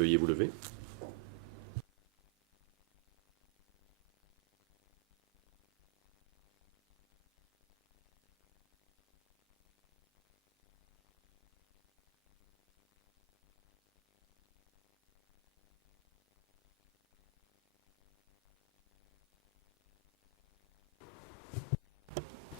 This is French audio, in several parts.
Veuillez vous lever.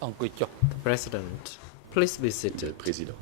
The President, please be Le seated. président.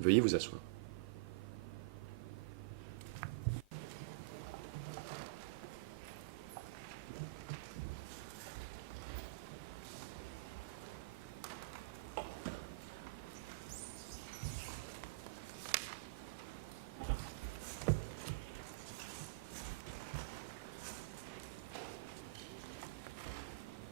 Veuillez vous asseoir.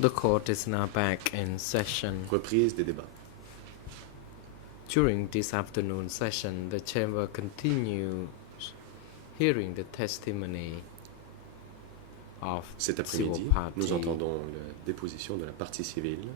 The court is now back in session. Reprise des débats. During this afternoon session, the chamber continues hearing the testimony of Cet civil après-midi, party nous entendons la déposition de la partie civile,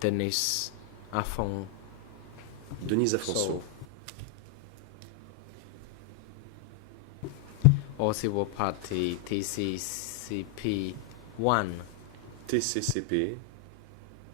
Denise Afonso, Denise Afonso, or civil party TCCP 1, TCCP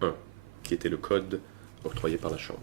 1, qui était le code octroyé par la Chambre.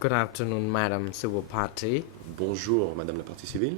Good afternoon, Madam Civil Party. Bonjour, Madame la partie civile.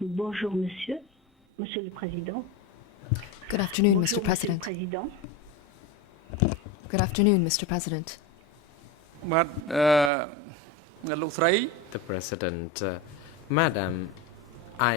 Bonjour, monsieur. Monsieur le Président. Good afternoon, Bonjour, Mr. Monsieur le President. Président. Good afternoon, Mr. President. បាទលោកស្រី The President, Madam,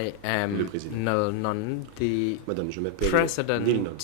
I am Le Président. Nalnon, the Madame, je m'appelle President Nilnon.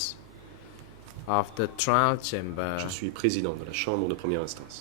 of the trial chamber. Je suis président de la Chambre de première instance.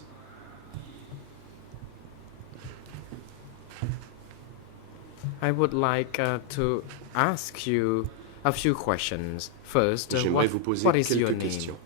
I would like to ask you a few questions. First, J'aimerais vous poser what is your quelques name? questions.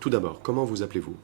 Tout d'abord, comment vous appelez-vous?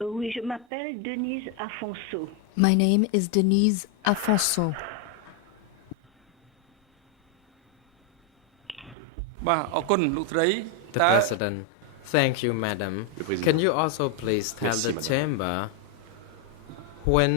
Oui, je m'appelle Denise Afonso. My name is Denise Afonso. បាទអរគុណលោកស្រី The President, thank you, Madam. Le Président. Can you also please tell Merci, the Madame. chamber when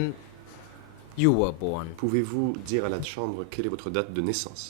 you were born? Pouvez-vous dire à la Chambre quelle est votre date de naissance?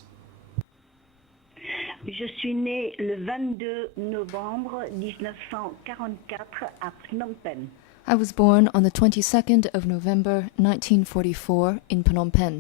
Je suis née le 22 novembre 1944 à Phnom Penh. I was born on the 22nd of November 1944 in Phnom Penh.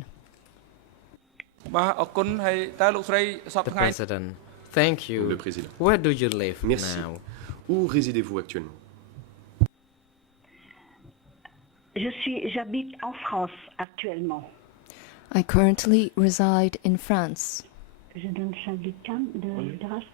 បាទអរគុណហើយតើលោកស្រីសព The ថ្ងៃ President, thank you. Le Président. Where do you live Merci. now? Où résidez-vous actuellement? J'habite en France actuellement. I currently reside in France. Je donne ça du calme, de grâce.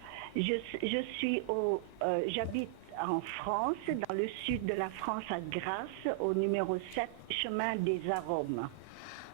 J'habite en France, dans le sud de la France, à Grasse, au numéro 7, chemin des Arômes.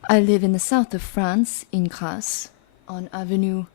I live in the south of France, in Grasse, on Avenue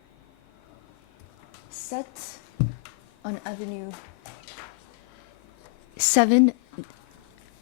7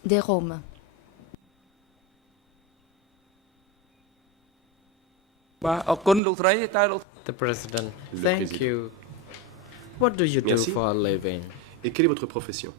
des Roms.បាទអរគុណលោកស្រីតើលោក The President, Le thank Président. you. What do you do Merci. for a living? Et quelle est votre profession?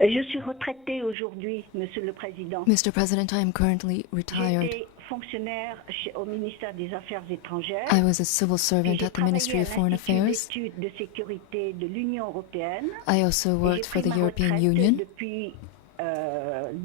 Je suis retraitée aujourd'hui, Monsieur le Président. Mr. President, I am currently retired. J'étais fonctionnaire au ministère des Affaires étrangères. I was a civil Et servant j'ai at the Ministry travaillé of à Foreign l'Institut Affairs. d'études de sécurité de l'Union européenne. I also Et j'ai worked for pris the ma European retraite Union, depuis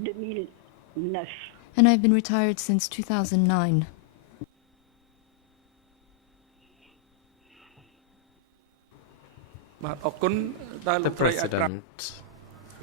2009. and I've been retired since 2009.បាទអរគុណតើលោ The កស្រីអាចប្រាប់ President,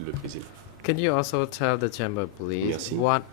Le Président. can you also tell the chamber, please, Merci. what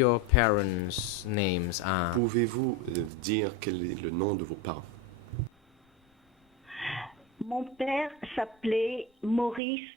your parents' names are? Pouvez-vous dire quel est le nom de vos parents? Mon père s'appelait Maurice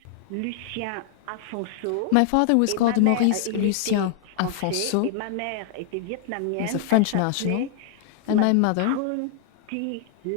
Lucien Afonso. My father was Et called ma mère, Maurice il était Lucien français, Afonso, Et ma mère était vietnamienne. was a French Elle national, s'appelait and my mother Trun Thi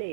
Le.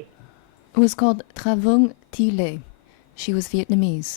was called Travung Thi Le. She was Vietnamese.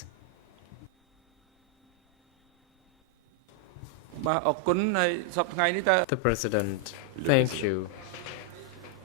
បាទអរគុណហើយសពថ្ងៃនេះតើ The President, Le thank Président. you.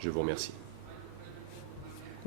Je vous remercie.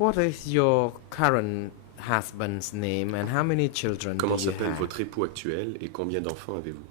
What is your current husband's name and how many children do Comment you s'appelle have? votre époux actuel et combien d'enfants avez-vous?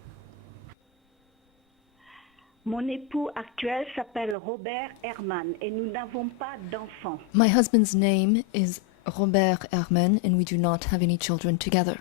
Mon époux actuel s'appelle Robert Herman et nous n'avons pas d'enfants. My husband's name is Robert Herman, and we do not have any children together.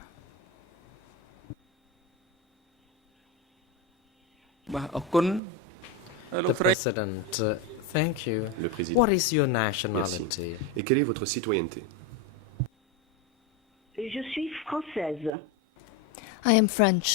បាទអរគុណលោក The ស្រី President, thank you. Le président. What is your Merci. nationality? Et quelle est votre citoyenneté? Je suis française. I am French.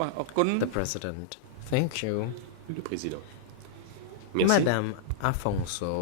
បាទអរគុណ The President, thank you. Le président. Merci. Madame Afonso,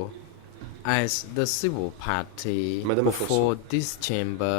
as the civil party Madame before this chamber,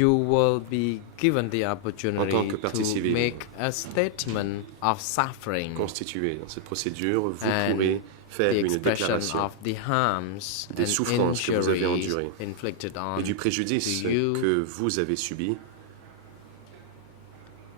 you will be given the En opportunity tant que partie to civile, make a statement of suffering, Constitué dans cette procédure, vous and pourrez faire the une expression déclaration of the harms des and souffrances que vous avez injuries endurées inflicted et du on préjudice to you, que vous avez subi,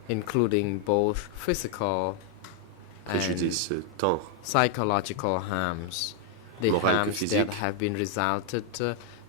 including both physical and préjudice tant psychological harms, the moral que harms that physique, have been resulted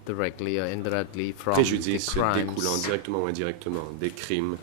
directly or indirectly from the préjudice découlant crimes directement ou indirectement des crimes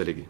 allégués.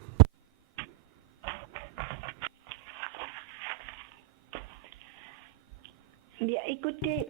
Bien, écoutez.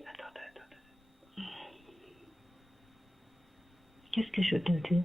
Qu'est-ce que je te dis?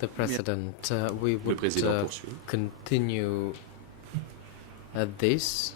The President, we would président poursuit. continue this.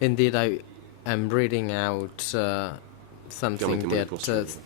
Indeed, I am reading out something Permettez-moi de that poursuivre.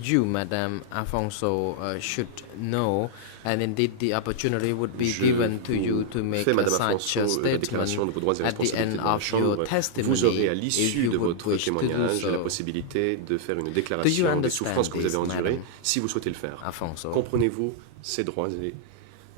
you, Madame Afonso, should know, and indeed the opportunity would be Je given to you vous to make fais, Madame such a Afonso, la déclaration de vos droits et statement at the responsabilités end dans la of your Chambre. Vous aurez à testimony, if l'issue de you would votre wish to do témoignage la so. possibilité de faire une Do you déclaration des souffrances understand que vous avez this, endurées, Madame si vous souhaitez le faire. Afonso? Comprenez-vous ces droits et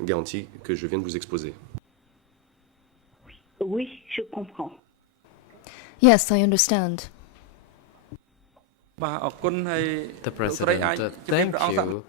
garanties que je viens de vous exposer? Oui, je comprends. Yes, I understand. បាទអរគុណហើយ The លោកស្រីអាច President, ជំរាប thank ព្រះអង្គថា you.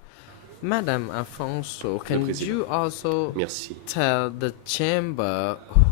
Madam Afonso, can Président. you also Merci. tell the chamber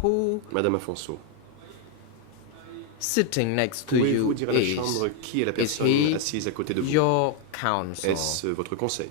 who Madame Afonso, sitting next to pouvez-vous you dire à la Chambre qui est la is personne he assise à côté de vous? your counsel? Est-ce votre conseil?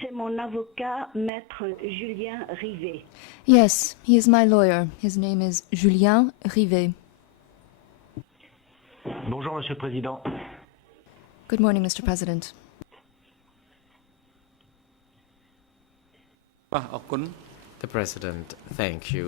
C'est mon avocat, Maître Julien Rivet. Yes, he is my lawyer. His name is Julien Rivet. Bonjour, Monsieur le Président. Good morning, Mr. President. បាទអរគុណ The President, thank you.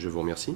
Je vous remercie.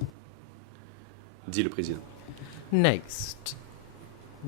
Dit le président. Next,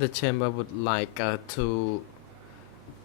the chamber would like to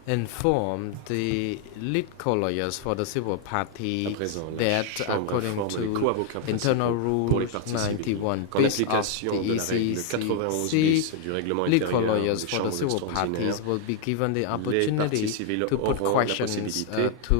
inform the lead co-lawyers for the civil party À présent, la that Chambre according informe les to co-avocats internal principaux pour les rules parties civiles 91 qu'en bis of application the de la règle 91 ECCC, bis du règlement lead intérieur co-lawyers des for the chambres civil extraordinaires, parties will be given the les opportunity parties civiles to put auront la questions possibilité to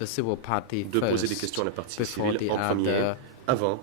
the civil party de poser des first questions à la partie before civile the en premier other avant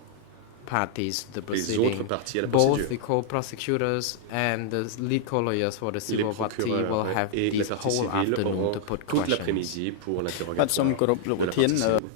parties the les proceeding. autres parties à la Both procédure. the co-prosecutors and the lead co-lawyers for the Les civil party will procureurs have et la this partie whole civile afternoon auront to put toute questions. l'après-midi pour បាទ l'interrogatoire សូមគោរពលោក de ប្រ la ធាន partie civile.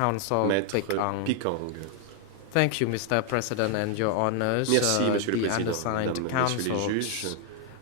Counsel Maître Pikong. Pikong. Thank you, Mr. President and your honors. Merci, Monsieur le the Président, undersigned Mesdames, Messieurs les counsels juges,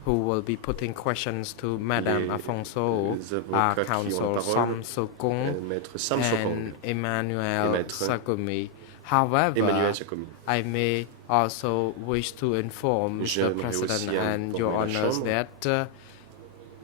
who will be putting questions to Madame les Afonso avocats are qui ont la Counsel parole, Som Sokong Maître Sam Sokong and Emmanuel et Maître Sagomi. However, Emmanuel Jacomi. I may also wish to inform Mr. J'aimerais President aussi and your informer la honors Chambre that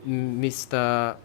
Mr.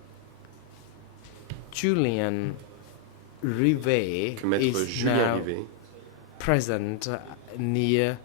Julian Rivet que Maître is Julien now Rivet present near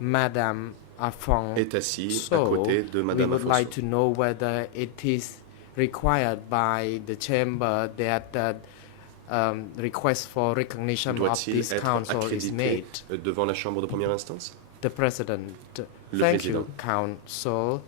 Madame Afonso. est assis à côté de we Madame would Afonso. like to know whether it is required by the chamber that request for recognition of Doit-il this être council is made. accrédité devant la Chambre de première instance? The President, Le thank Président. you, Council.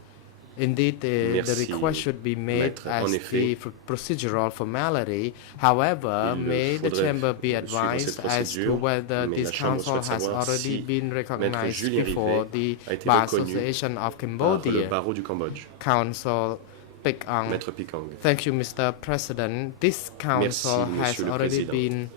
Indeed, the Merci, request should be made Maître. En as effet, the procedural formality. However, il may the faudrait Chamber be suivre advised cette as to procédure, whether mais this la Chambre council souhaite has savoir already si been Maître recognized Julien before Rivet the a été Bar reconnu Association of par le Cambodia. barreau du Cambodge. Council Pik Ong. Maître Pikang. Thank you, Mr. President. This council has Monsieur le already Président. been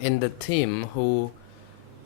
in the team who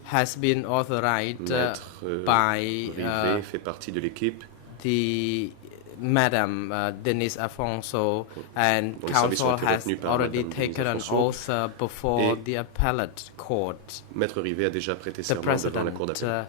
has been authorized Maître by Rivet fait partie de l'équipe the Madam Denise Afonso, and dont les services council ont été has retenus par already Madame Denise taken an Afonso. oath before Et the appellate court. Maître Rivet a déjà prêté The serment devant la President, Cour d'appel.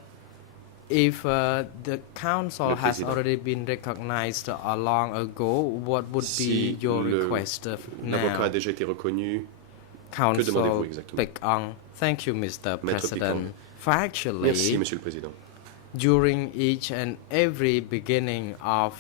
if the council Le has Président. already been recognized long ago, what would Si be your le- request L'avocat a now? déjà été reconnu. Council demandez-vous exactement? Pik Ong. Thank you, Mr. Maître Pik Ong. President. Factually, Merci, Monsieur le Président. during each and every beginning of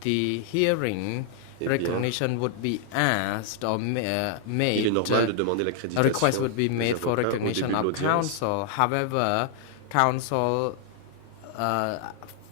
the hearing, Eh bien, recognition would be asked or Il est made. normal de demander A l'accréditation request would be des made for avocats au recognition début de of l'audience. counsel. However, counsel,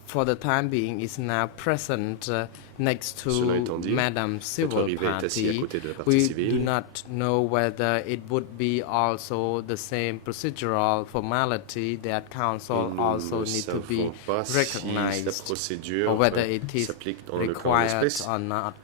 for the time being, is now present next Cela to étant dit, Madam Civil Rivet est assis à Party. côté de la partie We do civile. not know whether it would be also the same procedural formality that counsel Nous also ne need to be savons pas si la recognized, procédure or whether it is s'applique dans le cas en required espèce. or not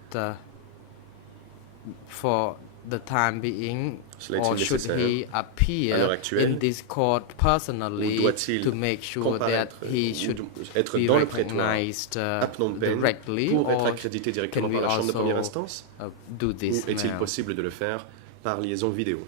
for the time being, Cela or est-il should nécessaire he à appear l'heure actuelle, in this court ou personally doit-il to make sure that comparaître he ou should être be dans le prétoire recognized à Phnom Penh directly, pour être or accrédité directement can par we la Chambre de première also instance? do Ou this est-il now? possible de le faire par liaison vidéo?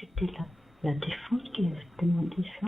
C'était la défense qui avait demandé ça.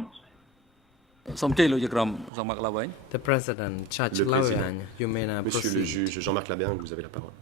សូមជ័យលោកជាក្រុមសូមមកឡើងវិញ The President, Judge Le Président. Laoyan, you may now Monsieur le proceed. juge Jean-Marc Labiang, vous avez la parole.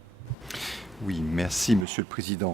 Oui, merci, Monsieur le Président.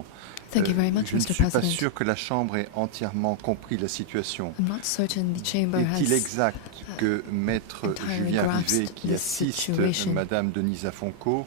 Thank you very much, Je ne Mr. suis pas President. sûr que la Chambre ait entièrement compris la situation. I'm not certain the chamber Est-il has exact que Maître entirely Julien grasped Rivet, qui the assiste situation. Madame Denise Afonco,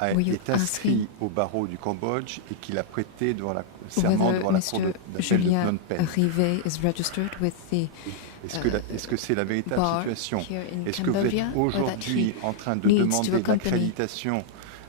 Were you est inscrit au barreau du Cambodge et qu'il a prêté serment whether devant la cour Mr. d'appel de Julien Phnom Penh. Rivet is registered with the Est-ce que c'est la véritable bar situation? here in Est-ce que vous Cambodia, êtes or that aujourd'hui he en train de needs to demander accompany l'accréditation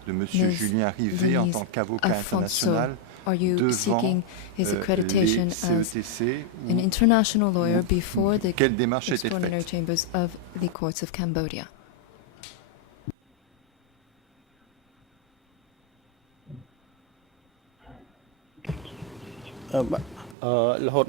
de Monsieur Ms. Julien Rivet en Denise tant qu'avocat Afonso? international Are you devant seeking his accreditation les as CETC an ou international lawyer before the quelle démarche a-t-elle extraordinary faite? chambers of the courts of Cambodia?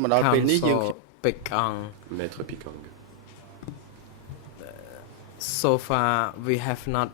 Counsel Pik Ong. Maître Pikang. So far, we have not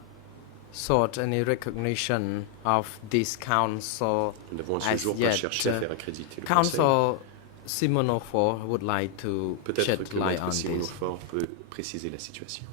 sought any recognition of this council Nous n'avons à ce as jour pas yet. cherché à faire accréditer le Conseil. Council Simonofo would like to Peut-être shed que light Maître on this. Simonofort peut préciser la situation.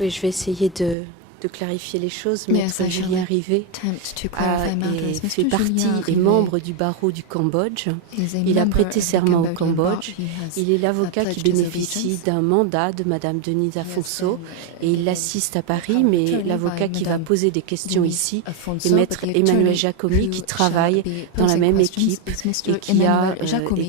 Oui, je vais essayer de clarifier les choses. Yes, Maître I shall Julien Rivet Attempt to clarify matters. fait Mr. partie Julien et Rivet membre du barreau du Cambodge. is a Il a member prêté of the serment au Cambodian bar. Cambodge. He has Il est l'avocat qui pledged his bénéficie allegiance. d'un mandat de Madame Denise He has Afonso been, et il been l'assiste à Paris, power mais attorney l'avocat by qui va Madame poser des questions Denise ici Afonso, est Maître but the Emmanuel attorney Jacomi qui who travaille shall be dans la posing même questions équipe is Mr. et qui Emmanuel Jacomi, et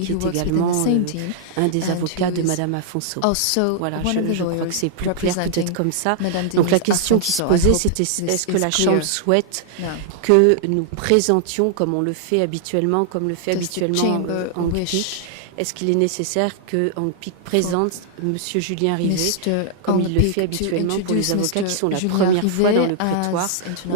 qui who est works within the également same team, un des and avocats who de is Madame Afonso. also Voilà, one of the je crois que lawyers c'est plus clair peut-être representing comme ça. Madame Donc la Denise question qui se Afonso. I posait, hope c'était this est-ce que is la clear Chambre souhaite now. que nous présentions, comme on le fait habituellement, comme le fait Does the habituellement chamber Hank wish Pik, est-ce qu'il est nécessaire que Hank Pik présente Monsieur Julien Rivet, Mr. comme il le fait Hank Pik to habituellement pour les introduce avocats qui sont la Julien première fois dans le Rivet prétoire, as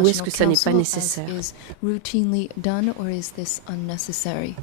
ou est-ce que ça n'est pas international nécessaire? counsel, as is routinely done, or is this unnecessary?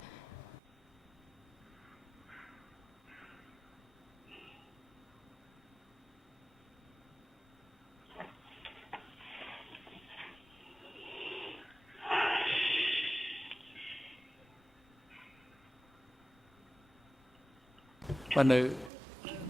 បាទនៅ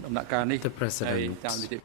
ដំណាក់កាលនេះ The President. តាមនីតិ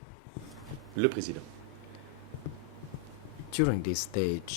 Le président. During this stage,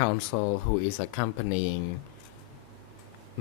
counsel who is accompanying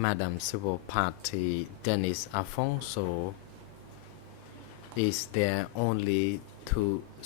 Madam Civil Party Denis Afonso is there only to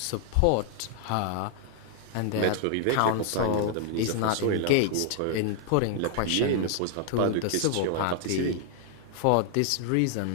support her, and that Maître Rivet, qui accompagne counsel Madame Denise is not Afonso, est là engaged pour, in putting l'appuyer et ne questions posera to pas de the questions civil à la partie party. civile. For this reason,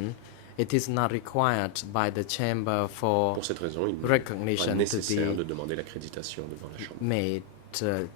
it is not required by the chamber for Pour cette raison, il n'est pas recognition to nécessaire de be demander l'accréditation devant la Chambre. made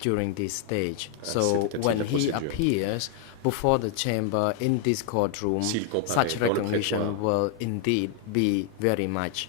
during this stage. cette So étape de when la he procédure. appears before the chamber in this courtroom, S'il comparaît such dans le recognition prétoire, will indeed be very much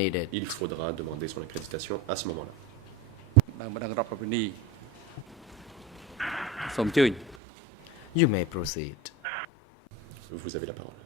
needed. Il faudra demander son accréditation à ce moment-là. តាមបណ្ដឹងរដ្ឋប្រពៃណីសូមអញ្ជើញ You may proceed. Vous avez la parole.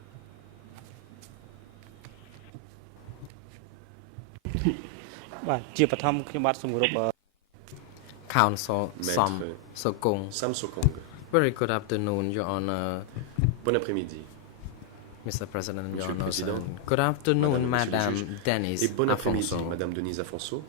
Counsel Maître Som Sokong. Sam Sokong. Very good afternoon, Your Honor, Bon après-midi. Mr. President, Your Monsieur le Honor. Président, And good afternoon, Madame, Monsieur le Madam juge. Denis Et bon après-midi, Afonso. Madame Denise Afonso.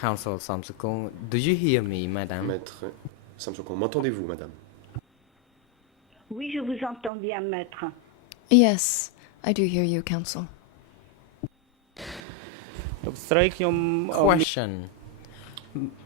Counsel Som Sokong, do you hear me, Madam? Maître Sam Sokong, m'entendez-vous, Madame? Oui, je vous entends bien, maître. Yes, I do hear you, counsel. Question.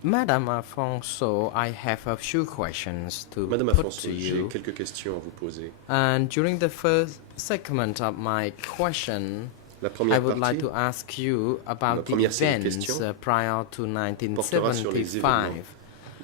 Madam Afonso, I have a few questions to Madame put Afonso, to j'ai you. quelques questions à vous poser. And during the first segment of my question, La I première would like partie to ask you Ma about the première série de events questions prior to portera sur les événements 1975.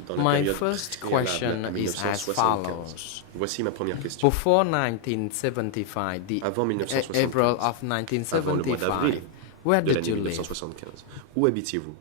dans la My période first préalable question à is as 1975. follows. Voici ma première question. Before 1975, the Avant 1975, April of Avant le mois 1975, d'avril where de did l'année you live? 1975, où habitiez-vous?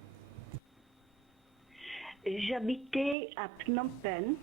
J'habitais à Phnom Penh.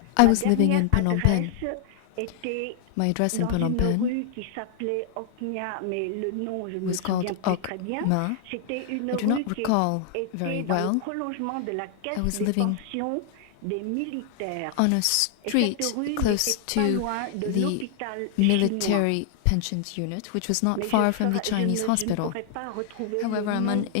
I Ma was living in dernière Phnom Penh. adresse était My address in dans Phnom une Penh rue qui s'appelait Oknya, mais le nom, je ne me was called souviens plus très bien. Okma. C'était une I do rue not qui recall était very dans well. le prolongement de la caisse I was des living pensions des militaires. on a Et street cette rue close n'était pas to loin de the l'hôpital chinois. military pensions unit, which was not Mais far je from the ne- Chinese je ne hospital. pourrais pas retrouver However, le I'm nom de la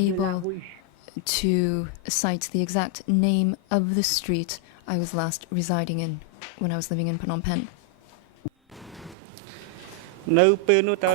unable rue. to cite the exact name of the street I was last residing in when I was living in Phnom Penh.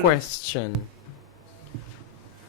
Question.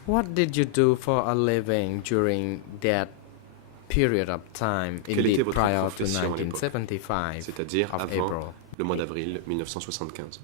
What did you do for a living during that period of time, Quelle était indeed votre prior to profession à l'époque? 1975 C'est-à-dire of avant April? le mois d'avril 1975.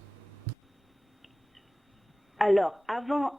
Alors, avant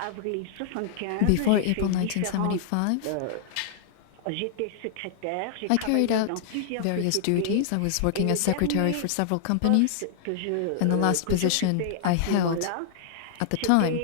avril 75, Before j'ai fait April différentes, 1975, j'étais secrétaire, j'ai I travaillé carried dans out plusieurs various sociétés. duties. I was working Et as le secretary dernier for several companies, poste que je- and the last que position j'occupais à I ce held moment-là, at the c'était, time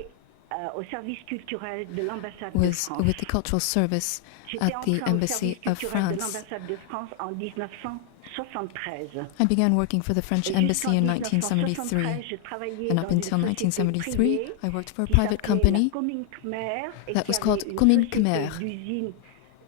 au service culturel de l'ambassade de was France. with the cultural service J'étais at the entrée au Embassy service of culturel de France. l'ambassade de France en 1973. I began working for the French Et Embassy in jusqu'en 1973, 1973, je travaillais and dans up une until société 1973, privée I worked for a qui private s'appelait company la Comines Khmer et that qui was avait called une Comines société Khmer. d'usine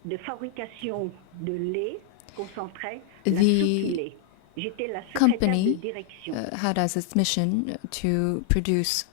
de fabrication de lait concentré, The la Soupilait. J'étais la secrétaire company de direction. had as its mission to produce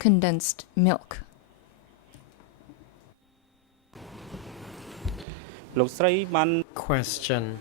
condensed milk. Question.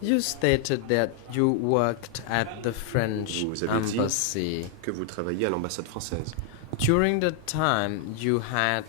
You stated that you worked at the French Vous avez dit embassy. que vous travaillez à l'ambassade française. During the time you had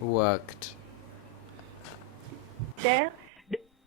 worked, De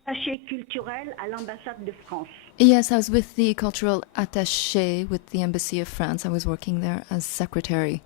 attaché culturel à l'ambassade de France. Yes, I was with the cultural attaché with the Embassy of France. I was working there as secretary.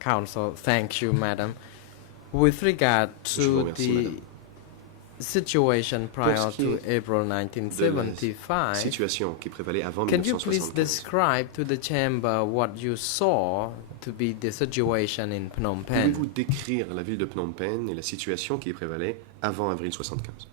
Counsel, thank you, madam. With regard Je vous to remercie, the madame. situation prior Pour ce qui to est April De la 1975, situation qui prévalait avant can you please 1975. describe to the chamber what you saw to be the situation in Phnom Penh? Pouvez-vous décrire la ville de Phnom Penh et la situation qui y prévalait avant avril 75?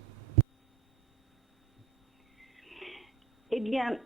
Eh bien,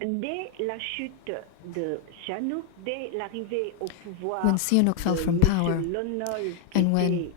Dès la chute de Sihanouk, dès l'arrivée au pouvoir When Sihanouk fell de from Monsieur power, Lon Nol, and when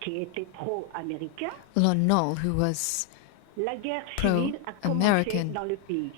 qui était pro-américain, Lon Nol, who was la guerre civile a commencé pro-American, dans le pays.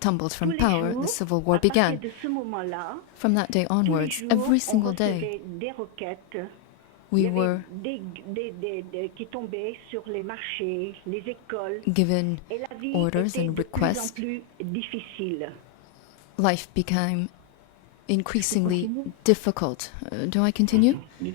tumbled from Tous les power, jours, the civil à war partir began. de ce moment-là, From that day tous les onwards, jours, every on single day, recevait des roquettes we il y avait were qui tombaient sur les marchés, les écoles, given et la vie orders était and de plus en requests. plus difficile. Life became increasingly difficult. Do I continue? Et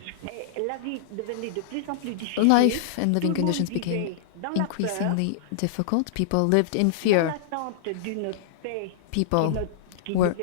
la vie devenait de plus en plus difficile. Life and living Tout le monde conditions became vivait dans la increasingly difficult. People lived in peur, dans fear. l'attente d'une paix People were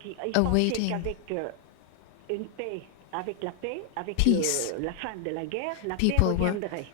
qui awaiting qu'avec une paix, avec la paix, avec peace. la fin de la guerre, la People paix were reviendrait.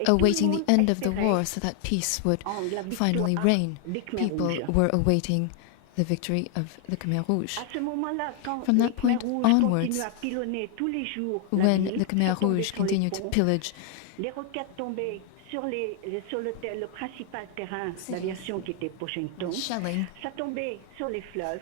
Et tout le awaiting monde the end of the espérait war so that peace would en la finally victoire reign. des Khmers People rouges. were awaiting the victory of the Khmer Rouge. À ce moment-là, quand From les that point Khmers rouges onwards, continuent à pilonner tous les jours la when ville, the Khmer ça tombait Rouge sur les continued to ponts, pillage les roquettes tombaient sur le principal terrain d'aviation qui était Washington. shelling, Ça tombait sur les fleuves.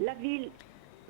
La ville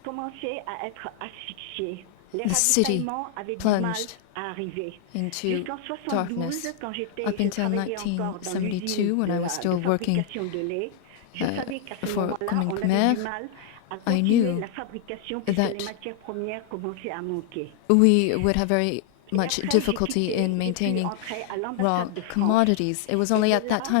commençait à être asphyxiée. Les The city ravitaillements avaient du mal plunged à arriver. into Jusqu'en 72, darkness. quand Up je until travaillais encore dans 1972, l'usine when I de was still de working fabrication de lait, je savais qu'à ce for moment-là, Commune on avait Khmer, du mal à I continuer knew la fabrication puisque that les matières premières commençaient à manquer. we would have very much Et après, difficulty j'ai quitté, in je suis maintaining entrée à raw l'ambassade de France. commodities. It was only Et at de that là,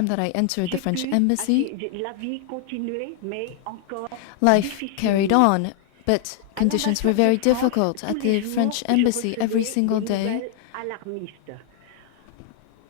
time that I entered the j'ai French pu embassy. la vie continuait, mais encore Life difficilement. carried on, but À conditions were l'ambassade very de France, difficult. At tous les the jours, French je embassy, every recevais single des day, nouvelles alarmistes.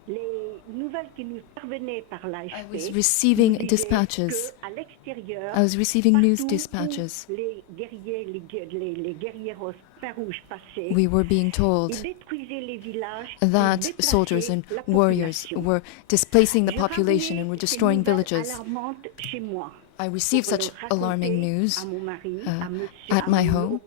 Les nouvelles qui nous parvenaient par I l'AFP was receiving disaient dispatches. qu'à l'extérieur, I was receiving news partout où dispatches. les guerriers, les guerrieros rouges passaient, We were being told ils détruisaient les villages, that ils soldiers déplaçaient and la warriors population. were displacing the Je population ramenais and were ces destroying nouvelles villages. alarmantes chez moi. I received Pour such le raconter alarming news, à mon mari, à monsieur, at my au home,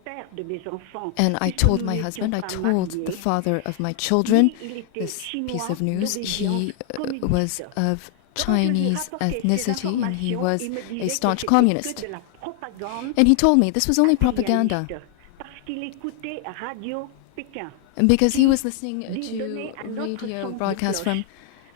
père de mes enfants, and I puisque told nous my n'étions husband, I pas told the mariés. father of my children Lui, il était this piece chinois of news. He d'obédience was communiste. of Quand je lui Chinese rapportais ces ethnicity and he informations, was il me a disait que staunch c'était communist. que de la propagande And he told me this was only propaganda impérialiste, parce qu'il écoutait Radio Pékin. because he was listening Lui to donnait un autre radio son de broadcasts cloche. from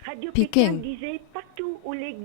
Radio Pékin. Pékin disait partout où les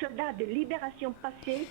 soldats de libération passaient,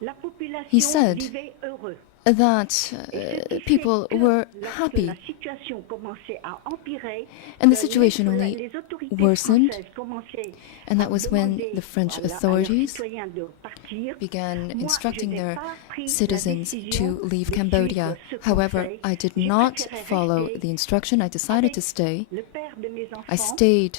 la population said vivait heureux. that Et ce qui fait people que were lorsque happy. la situation commençait à empirer, And the que situation only les autorités worsened, françaises commençaient and that à was when demander the French à leurs authorities citoyens de partir. began Moi, instructing je n'ai their pas pris la citizens décision to leave de Cambodia. suivre ce However, conseil. I did J'ai not préféré follow rester the instruction. I decided to stay. le père de mes I enfants, stayed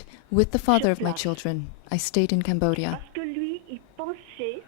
with the father of my place. children. I stayed in Cambodia. parce que lui, il pensait,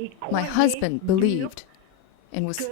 il My croyait husband dur believed and was que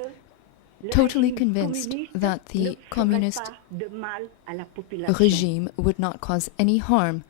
le totally régime convinced communiste that ne the ferait communist pas de mal à la population. regime would not cause any harm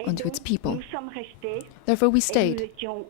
Et onto donc, its people. Nous sommes restés Therefore, we et nous stayed étions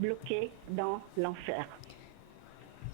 bloqués dans l'enfer.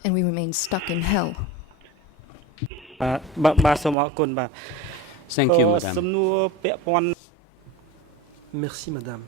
and we remained stuck in hell. បាទសូមអរគុណបាទ Thank you, madam. សំណួរពាក់ព័ន្ធ Merci, madame.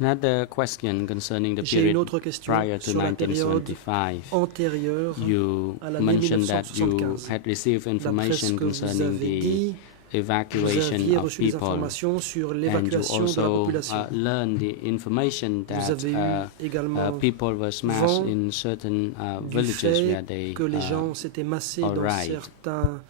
Another question concerning the J'ai une period autre question prior to sur la période 1975. antérieure You à l'année mentioned that you 1975. had received D'après ce information que vous concerning avez the dit, vous evacuation aviez of reçu des people, informations sur and you l'évacuation de la also population. learned the information Vous that avez eu également people were smashed vent in certain du villages where fait they que les gens s'étaient massés dans arrived. certains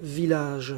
villages.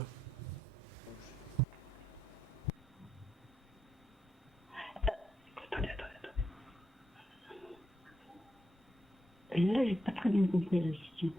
Là, j'ai pas très bien compris la question.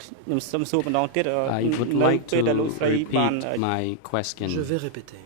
ខ្ញុំសូមសួរម្ដងទៀត I would នៅ like ពេលដែលលោក to ស្រីបាន repeat my Je question. vais répéter.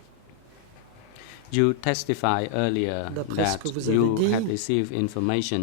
You testified earlier D'après ce that que vous avez you dit, had received information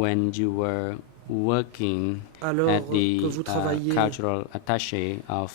when you were working alors at the que vous travailliez cultural attaché of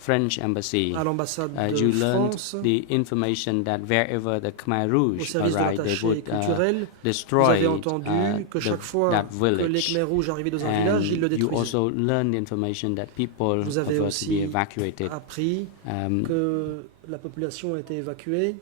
French embassy, à l'ambassade de you learned France, the information that wherever the Khmer au Rouge service de arrived, they l'attaché would culturel, vous destroy avez entendu que chaque fois that que les village. Khmer rouges arrivaient dans un And village, ils le you détruisaient. also learned information that people Vous avez were to be aussi evacuated. appris que la population a été évacuée.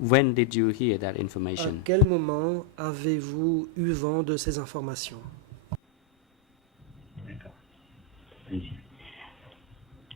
When did you hear that À information? quel moment avez-vous eu vent de ces informations?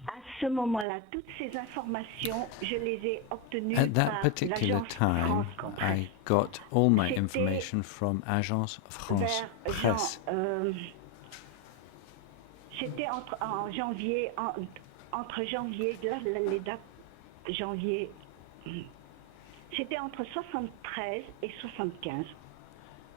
À ce moment-là, toutes ces informations, je les ai obtenues At that par particular l'agence time, France Presse. I got all my C'était information from Agence France Vers Presse. C'était entre janvier, là, les dates janvier, c'était entre 73 et 75.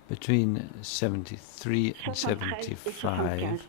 Between 73 and 73 et 75, 75.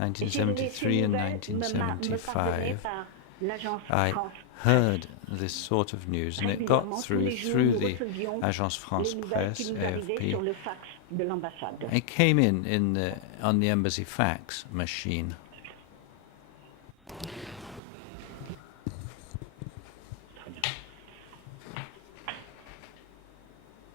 1973 and 1975, Par l'agence I France heard this sort of news, and it got régulièrement. Tous through les jours, through nous the recevions Agence France les nouvelles Presse, qui nous arrivaient AFP. sur le fax de l'ambassade. It came in on the embassy fax machine.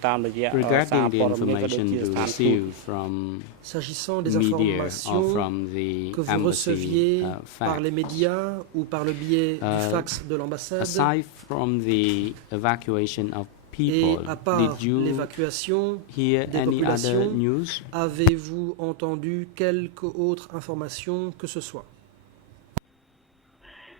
Regarding the information you received from S'agissant des media or informations from the que vous embassy receviez par les fax, médias ou par le biais du fax de l'ambassade, aside from the evacuation of et people, à part did you l'évacuation hear des any other populations, news? avez-vous entendu quelque autre information que ce soit?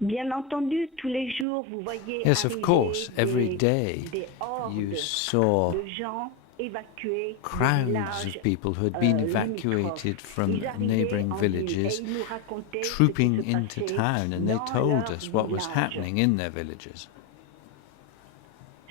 Bien entendu, tous les jours, vous voyez Yes, of arriver course, every day des hordes you saw de gens évacués des crowds villages, of people who had been evacuated from Ils arrivaient neighbouring en ville et villages, ils nous racontaient ce qui trooping se into passait town, and they dans told leur us what was village. happening in their villages.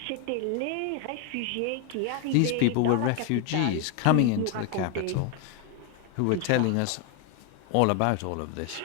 C'était les réfugiés qui arrivaient These people dans were la refugees capitale coming qui nous into the racontaient capital who were telling us all about all of this.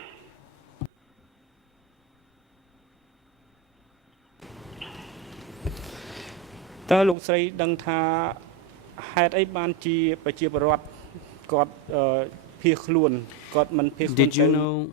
Did you know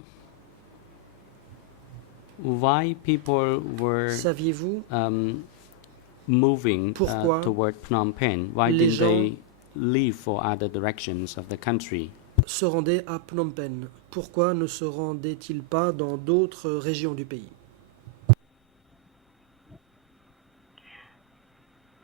why people were Saviez-vous moving Pourquoi toward Phnom Penh? Why les didn't they gens leave for other directions of the country? se rendaient à Phnom Penh? Pourquoi ne se rendaient-ils pas dans d'autres régions du pays?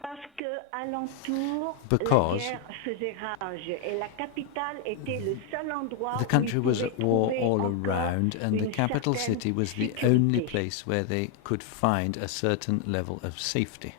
Parce que alentour, Because la guerre faisait rage et la capitale était le seul endroit The où country ils was at pouvaient war trouver all encore around, and the une capital certaine city was the only sécurité. place where they could find a certain level of safety.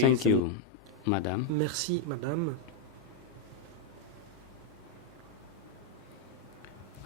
Thank you, Madam. Merci, madame.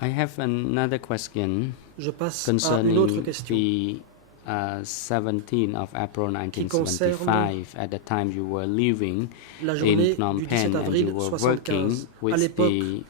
I have another question Je passe à une autre concerning question the 17th of April concerne 1975. At the time you were living la in journée Phnom du Penh 17 and avril you were working 75. À with l'époque, the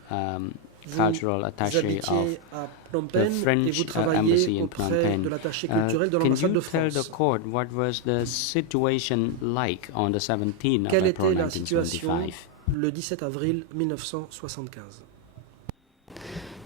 vous cultural attaché of habitiez à Phnom the Penh et French vous embassy travaillez in Phnom auprès Penh. de l'attaché culturel de Can l'ambassade you de tell the France. court what was the situation like on the 17th of Quelle April était la situation 1975? le 17 avril 1975?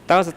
What was the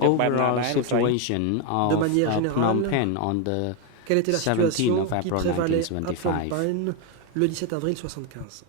overall situation of De manière Phnom générale, Penh on the Quelle était la 17th situation of qui April prévalait à Phnom 1975? Penh le 17 avril 1975?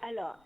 Alors,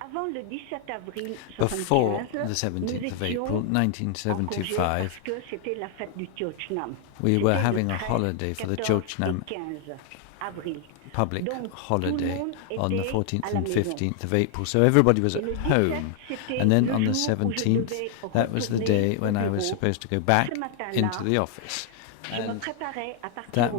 avant le 17 avril Before 75, the 17th of April nous étions en congé 1975, parce que c'était la fête du Tiochtnam. we were C'était le having a 13, holiday for the 14 Tiochtnam et 15 avril. public Donc, holiday tout le monde on the était 14th à la and maison. 15th of April, so everybody was Et at le 17, home. c'était And then le on the jour où je 17th, devais that was the retourner day au when I was bureau. supposed to go back Ce matin-là, into the office. je me And préparais à partir that au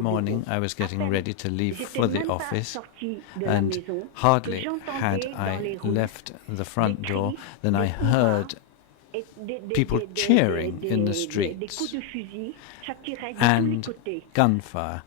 morning bureau. I was getting À peine ready to leave j'étais for the même pas office, sortie de la and maison hardly que j'entendais had dans les I rues left the front des door cris, than I des hurrahs heard people cheering in the streets and gunfire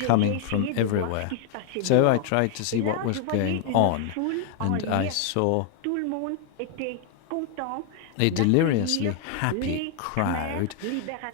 coming from everywhere. So I tried to see what was going on, and I saw a deliriously happy crowd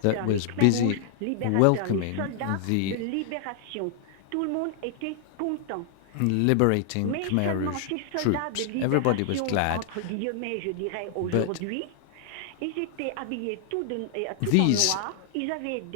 that was busy welcoming the liberating Khmer Rouge troops. Everybody was glad, but these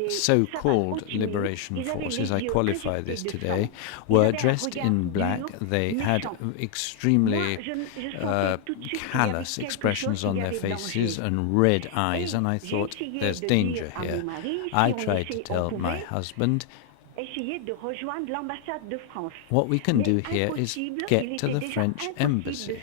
so-called liberation forces, I qualify this today, were dressed in black. They had extremely callous expressions on their faces and red eyes, and I thought, there's danger here. I tried to tell my husband, what we can do here is get to the French embassy.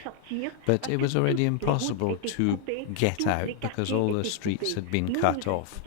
But it was already impossible to get out because all the streets had been cut off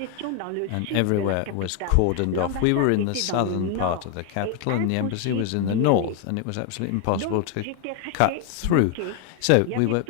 and everywhere was cordoned off. We were in the southern part of the capital and the embassy was in the north, and it was absolutely impossible to cut through. So we were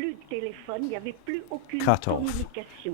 cut off.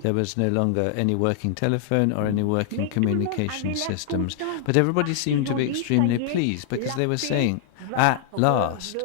There was no longer any working telephone or any working communication systems. But everybody seemed to be extremely pleased because they were saying, at last,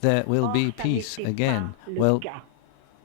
there will be peace again. Well,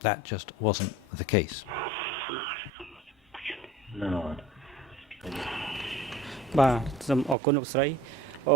that just wasn't the case.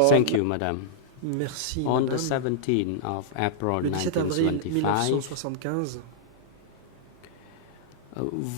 Thank you, Madam. Merci, On the Madame. 17th of April Le 17 avril 1975, 1975,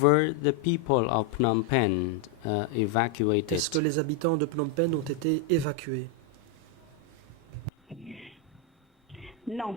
were the people of Phnom Penh evacuated? est-ce que les habitants de Phnom Penh ont été évacués? Non.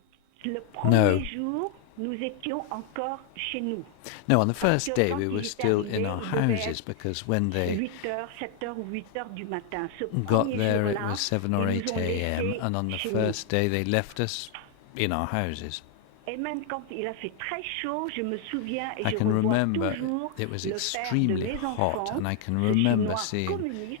Le No. premier jour, nous étions encore chez nous. No, on the first day we were still in our houses because when they 8h, 7h ou 8h du matin. Ce got premier there it jour-là, was 7 or ils 8 nous ont a.m. laissés and on the chez first day they left us in our houses. nous. Et même quand il a fait très chaud, je me souviens et I je can revois remember toujours it was le père de extremely mes hot, enfants, and I can ce remember Chinois seeing communiste,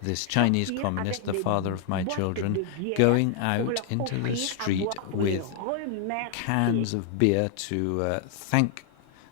this Chinese sortir communist, the avec des father of my boîtes children, de bière going pour out leur into the offrir à street boire pour with les remercier. cans of beer to thank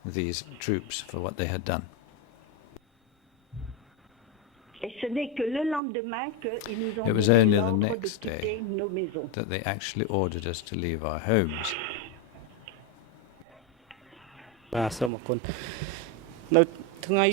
these troops for what they had done. Et ce n'est que le lendemain qu'ils nous ont It was donné only the l'ordre de next quitter day nos maisons. that they actually ordered us to leave our homes.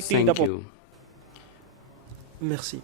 Thank you. Merci.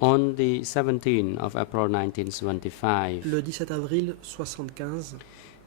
On the 17th of April 1975, Le 17 avril 1975,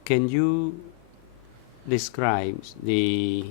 can you describe the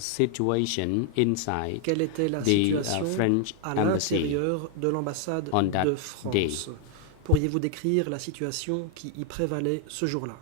situation inside quelle était la the situation French à embassy l'intérieur de l'ambassade on that de France? day? Pourriez-vous décrire la situation qui y prévalait ce jour-là?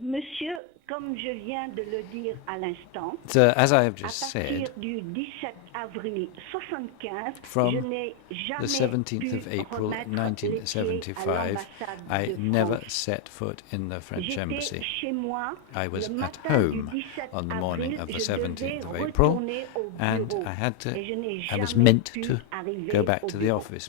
Monsieur, comme je viens de le dire à l'instant, So, as I have à just partir said, du 17 avril 75, from je n'ai the jamais 17th of pu April remettre les pieds à 1975, l'ambassade I de never France. set foot in the French J'étais embassy. chez moi I was le at matin du home 17 on the morning avril, of the je devais 17th of April, retourner au and bureau. I had to, Et je n'ai I was jamais meant pu to arriver go back au to the bureau. office,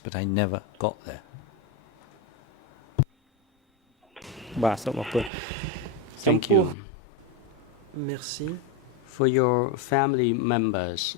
but I never got there. Thank you. Merci. For your family members,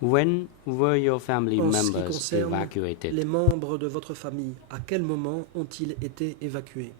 when were your family En ce qui members concerne evacuated? les membres de votre famille, à quel moment ont-ils été évacués?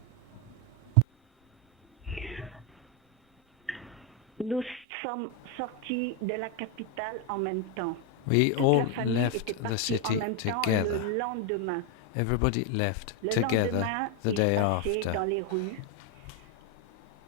Nous sommes sortis de la capitale en même temps. We Toute all la famille left était the partie city en même temps together. le lendemain. Everybody left Le together lendemain, the ils day passaient dans after. les rues.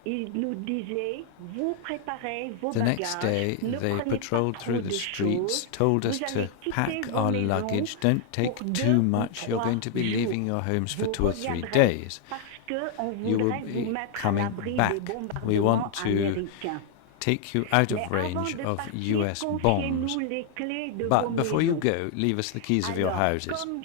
Ils nous disaient, vous préparez vos The next day, bagages, ne they prenez patrolled pas trop through the de streets, choses. told us Vous to allez quitter pack vos our maisons luggage, don't take pour 2 too ou much, you're 3 going to be leaving your homes for Vous 2 or 3 reviendrez days. parce que on You will voudrait vous be mettre à coming l'abri back. des We bombardements want to américains. take you out Mais of avant range de of partir, US bombs. confiez-nous les clés de vos But before you maisons. go, leave us the keys of your Alors, houses. comme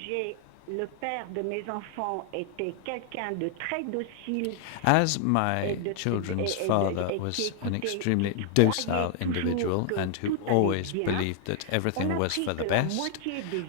j'ai le père de mes enfants était quelqu'un de très docile. As my children's father was an extremely docile individual and who always believed that everything was for the best,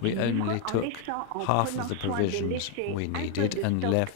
we only took half of the provisions we needed and left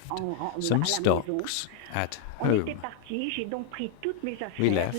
some stocks at home. We left.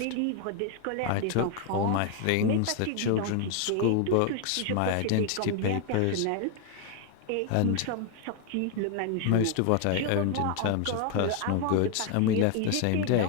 I took all my things, the children's school books, my identity papers, and most of what I owned in terms of personal goods, and we left the same day.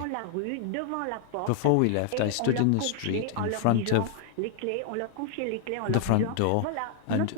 Before we left, I stood in the street in front of the front door, and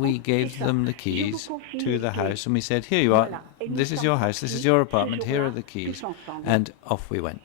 we gave them the keys to the house, and we said, "Here you are, this is your house, this is your apartment, here are the keys," and off we went.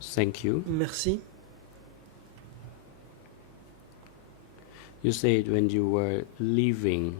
Thank you. Merci. You said when you were leaving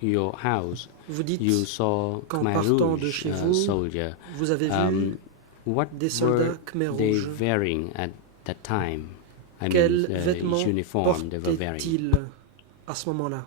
your house, Vous dites you saw qu'en Khmer partant de Rouge chez vous, soldier. vous avez vu What des soldats were Khmer they Rouge. wearing at that time? I Quels mean, vêtements uniform they were wearing. portaient-ils à ce moment-là?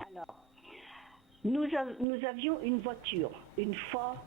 Alors, nous avions une voiture, une Ford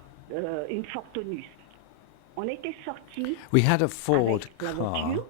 Taunus. On était sortis We had a Ford avec la car, voiture.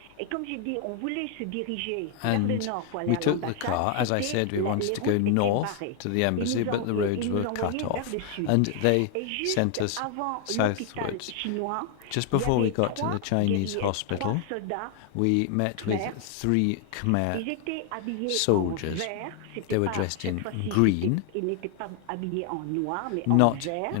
Et comme j'ai dit, on voulait se diriger vers and le nord pour aller we à took the l'ambassade. car. As I said, we wanted to go Les routes étaient north barrées. to the embassy, Ils nous but the roads were cut envoyaient off, vers le sud. and they Et juste sent us avant l'hôpital southwards. chinois, Just il y before we avait got to trois the Chinese guerriers, hospital, trois soldats. we met with Khmer. 3 Khmer Ils étaient habillés soldiers. en vert. C'était They were pas- dressed cette in fois-ci, green, Ils n'étaient pas habillés en noir, mais en not vert. in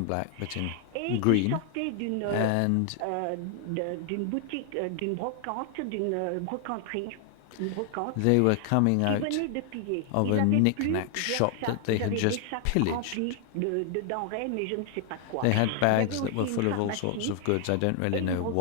black but in Et ils green, sortaient d'une and d'une boutique, d'une brocante, d'une brocanterie, une brocante, they were coming qui out venait de piller. of Ils a avaient knick-knack plusieurs shop sacs, that they ils had avaient just des sacs pillaged. remplis de denrées, mais je ne sais pas quoi. They had Il y bags avait that were aussi full une of all pharmacie sorts of goods. I don't really et une know brocante,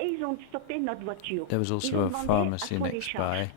what. Et ils ont stoppé notre voiture. There was Ils also ont a demandé pharmacy à quoi les next charges. by,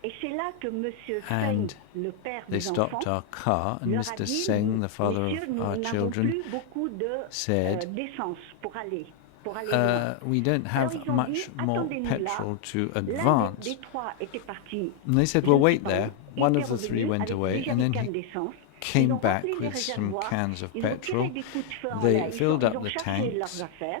Et c'est là que Monsieur and Feng, le père they des stopped enfants, our car, and leur a Mr. dit, Singh, the father Messieurs, of nous our n'avons children, plus beaucoup said, d'essence pour aller loin. we don't have Alors, ils ont much dit, more attendez-nous là. petrol to L'un advance. des trois était parti. And they said, Je well, ne sais wait pas there. où. One Il of the était 3 revenu went avec away, des and then jerrycans he d'essence. Ils came ont back rempli les with some réservoirs. cans of Ils ont tiré petrol. des coups de feu en They l'air. filled Ils up ont the chargé tanks, leurs affaires.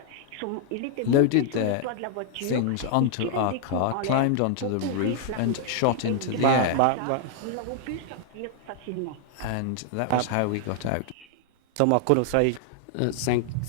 Ils étaient loaded montés sur le their toit de la voiture. things Ils onto tiraient our des coups car, en l'air climbed onto pour the ouvrir roof, la and route. shot Et into the grâce air. à ça, nous avons pu sortir facilement. And that was how we got out.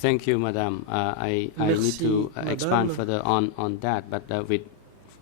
Thank you, Madam. I need Merci, to expand Madame. further on that, but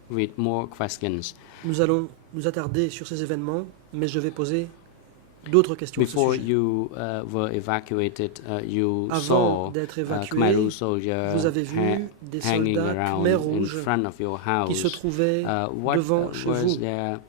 with more questions. Nous allons nous attarder sur ces événements, mais je vais poser d'autres questions à ce Before sujet. you were evacuated, you Avant saw d'être Khmer évacué, Rouge soldiers vous avez vu des hanging soldats around Khmer in Rouge front of your qui se house. trouvaient What devant chez was vous. their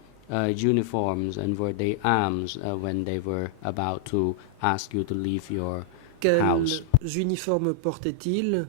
uniforms and were they arms when they were about to ask you to leave your house? Quels uniformes portaient-ils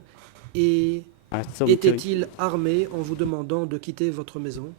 et étaient-ils armés en vous demandant de quitter votre maison?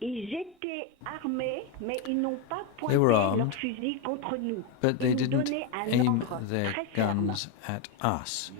Ils étaient armés, mais ils n'ont pas They were pointé armed, leurs fusils contre nous. but they Ils nous didn't donnaient un aim ordre their très ferme. guns at us.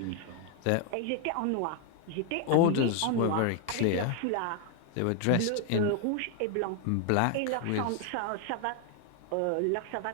Their Et ils étaient en noir. Ils étaient orders habillés en were noir, very avec clear. leur foulard They were dressed bleu, in rouge et blanc. black Et leur with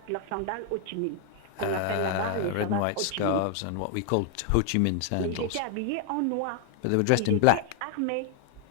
leurs sandales Ho Chi Minh. On appelle là-bas les red and savates white Ho Chi Minh. scarves and what we call Ho Chi Minh Ils sandals. étaient habillés en noir. But they were dressed Ils in étaient black armés.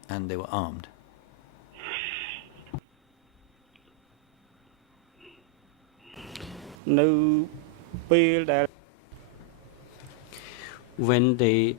and they were armed. When they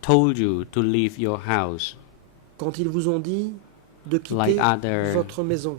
told you to leave your house, Quand ils vous ont dit de quitter like other votre maison,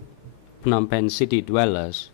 Phnom Penh city dwellers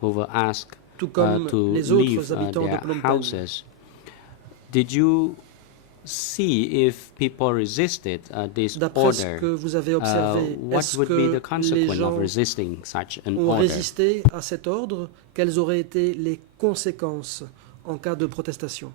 who were asked tout comme to les leave autres habitants de their Phnom Penh, houses, did you see if people resisted this d'après ce order? que vous avez observé, What est-ce would be que the les consequence gens of resisting such an ont order? résisté à cet ordre? Quelles auraient été les conséquences en cas de protestation?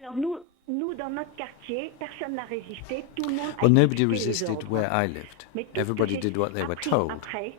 Alors nous dans notre quartier, personne n'a résisté. Tout le monde a Well, nobody exécuté les resisted ordres. where I lived. Mais tout ce que Everybody j'ai did what they were appris told. après,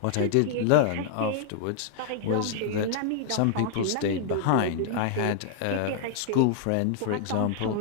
What I did learn afterwards was that some people stayed behind. I had a school friend, for example,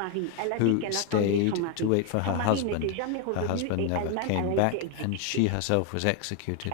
who stayed to wait for her husband. Her husband never came back, and she herself was executed.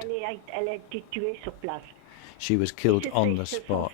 She was killed on the spot.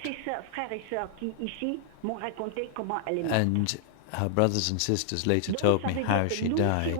And her brothers and sisters later told me how she died.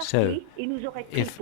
So, if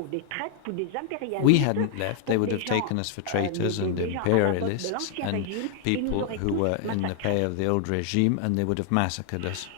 we hadn't left, they would have taken us for traitors and imperialists and people who were in the pay of the old regime, and they would have massacred us.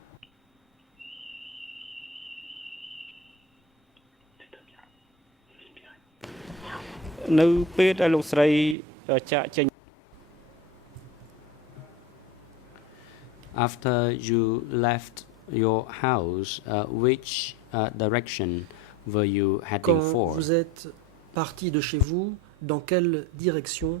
After you left your house, which direction were you heading Quand for? vous êtes parti de chez vous, dans quelle direction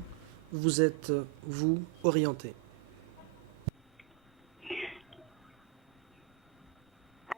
vous êtes-vous orienté?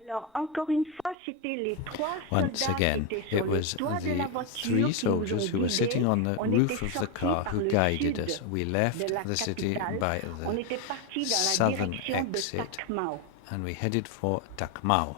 Alors, encore une fois, c'était les trois Once soldats again, qui étaient sur it le was toit de la the voiture three qui nous ont soldiers who were sitting guidés. on the On roof était of the sortis car par who le guided sud us. We de left la the city capitale. by On the était partis dans la southern direction de exit, Takmao. and we headed for Takmao.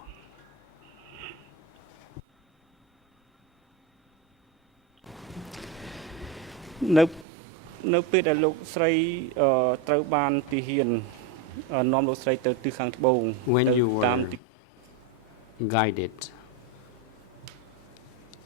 When you were guided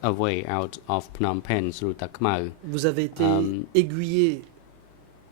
away out of Phnom Penh through Takmau, Vous avez été aiguillé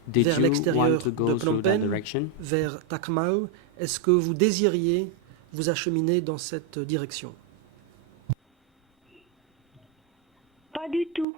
did vers you l'extérieur want to de go Phnom through that Penh, direction? vers Takmau. Est-ce que vous désiriez vous acheminer dans cette direction? Pas du tout.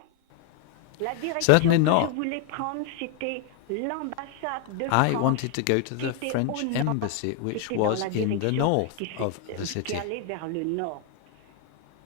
La direction Certainly que not. je voulais prendre, c'était l'ambassade de I France, wanted to go to qui the était French au nord, embassy, which qui était dans was la in the direction north of the qui city. allait vers le nord.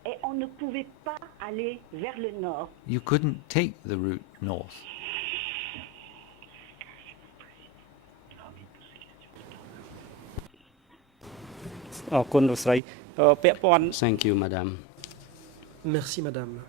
Et on ne pouvait pas aller vers le nord. You couldn't take the route north. Thank you, madam. Merci, madame.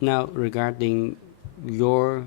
Now, regarding your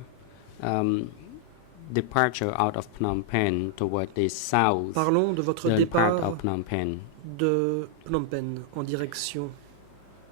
departure out of Phnom Penh toward the south, Parlons de votre the part départ of Phnom Penh. de Phnom Penh en direction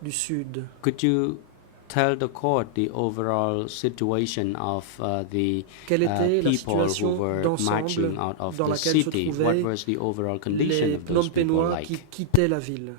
du sud. Could you tell the court the overall situation of the Quelle était la people who situation were d'ensemble marching out of dans the laquelle se city? What trouvaient was the overall condition les of those people Phnom-Pénois like? qui quittaient la ville?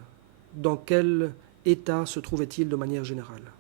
Dans quel état se trouvaient-ils de manière générale?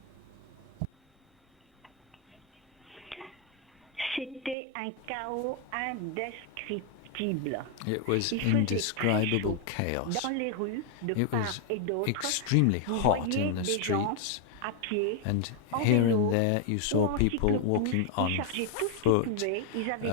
C'était un chaos indescriptible. It was Il faisait indescribable très chaud. chaos. Dans les rues, de It part was et d'autre, extremely vous hot voyiez in the des gens streets, à pied, and en here vélo, and there you ou saw en people cyclo-pousse. walking Ils on chargeaient tout ce qu'ils foot, pouvaient. Ils avaient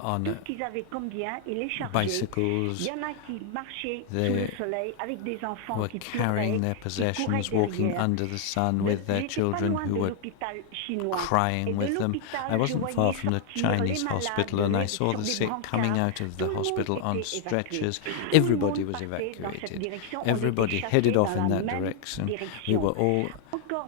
on tout ce qu'ils avaient comme bien, ils les chargeaient. bicycles. Il y en a qui marchaient sous They le soleil avec des enfants were qui carrying their pleuraient, qui possessions, couraient walking derrière. under the sun with their J'étais pas children loin who de were l'hôpital chinois. Et crying de with them. l'hôpital, I je wasn't voyais far from the sortir Chinese les hospital, malades and I saw sur the des sick coming brancards. out of Tout the le monde hospital on était évacué. stretchers. Tout le Everybody monde was partait dans cette evacuated. direction. On Everybody était headed chassés off dans in la that même direction. We direction. were all Encore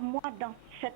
moi dans cette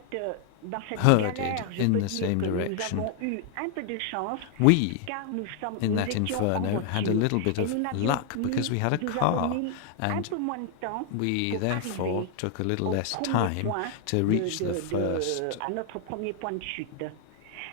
herded galère, je in peux the dire same que nous direction. avons eu un peu de chance, We, car nous in nous that étions en inferno, had a voiture. little bit Et of nous n'avions luck because we had a nous avons car, mis un and peu moins de temps we pour therefore arriver took a little au less premier time point to reach the first à notre premier point de chute.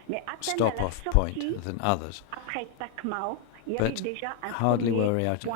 Mais à peine à la stop-off point sortie, than others. après Takmao, il y avait But déjà un hardly premier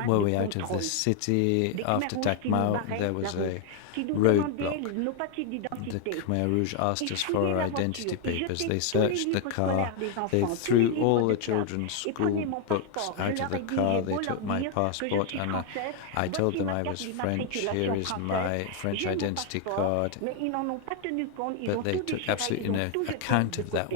were we out of contrôle. the city. Des After Khmer Rouges qui nous Takmao, barraient there la was route, a qui nous roadblock. demandaient nos papiers The d'identité. Khmer Rouge asked Ils us for fouillaient our la identity voiture, ils papers. jetaient They tous les searched the livres car. scolaires des They enfants, tous les threw livres all de the classe. children's Ils prenaient school mon books passeport. Je out of leur the ai dit, car. j'ai They beau leur took my dire que je passport, suis and française, I told voici them ma I carte was French. d'immatriculation Here is française. my French J'ai mon identity passeport, card. mais ils n'en ont pas tenu compte. Ils ont But they tout took déchiré, absolutely ils ont no tout jeté account de of that côté.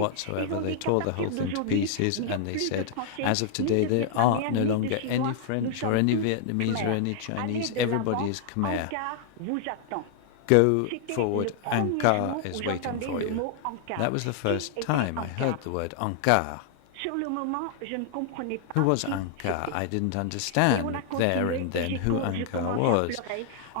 whatsoever. Ils ont They dit qu'à tore the partir whole thing to d'aujourd'hui, pieces, il n'y a and they plus de said, Français, as of ni today, de there are Vietnamiens, no ni de longer any Chinois. Nous French or sommes any tous Vietnamese or Khmer. any Allez Chinese. de Everybody l'avant, is Khmer. Ankar vous attend. Go C'était forward, le premier Ankar jour is où waiting j'entendais for le you. mot Ankar. That was the first Qui était time I Ankar? heard the word Ankar. Sur le moment, je ne comprenais pas Who was qui Ankar? c'était. I didn't Et on understand a there continué, and et then j'ai who je Ankar commençais à was. pleurer en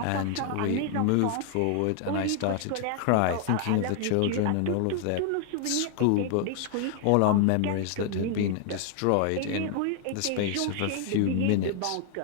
And pensant à we mes enfants, moved forward and aux I livres started to scolaires, cry, à thinking of leurs the études, children à and all of their tous nos souvenirs school étaient books, détruits all our en memories quelques that had been minutes. destroyed Et les in rues the étaient space of a jonchées de few billets de minutes. banque.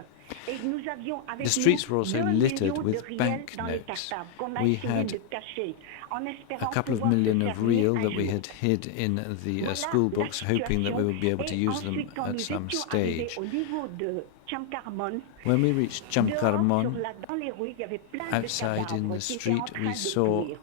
Et nous avions avec The streets were nous also 2 littered millions de with riels dans les banknotes. cartables qu'on a We essayé had de cacher en a espérant couple of pouvoir se million of servir real un that we jour. had hid in the Voilà school la books, hoping that we would be able to situation. use Et them ensuite, quand at nous some étions arrivés stage. au niveau de Chamkarmon, When we reached dehors, Chamkarmon, dans les rues, il y avait plein outside de in cadavres the qui étaient en street, train we de saw cuire.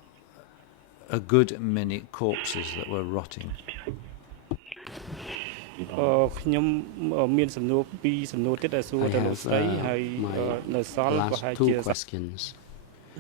a good many corpses that were rotting. ខ្ញុំមានសំណួរពីរសំណួរទៀតដែលសួរ I ទៅលោក have ស្រីហើយ my នៅសល់ប្រ last ហែល two ជា questions.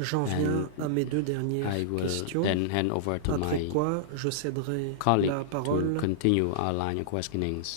J'en viens à mes 2 dernières I will questions, then hand over to après my quoi je céderai colleague la to parole continue our line of questionings.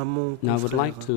à mon Now I would confrère. like to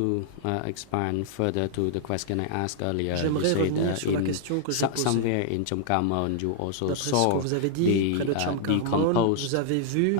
expand further to the question I asked earlier. You J'aimerais said revenir sur la question que j'ai posée. somewhere in Chamkarmon you also D'après ce saw que vous avez dit, près de the Chamkarmon, decomposed vous avez vu des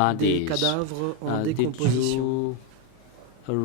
bodies. cadavres en Did décomposition. you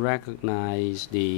recognize the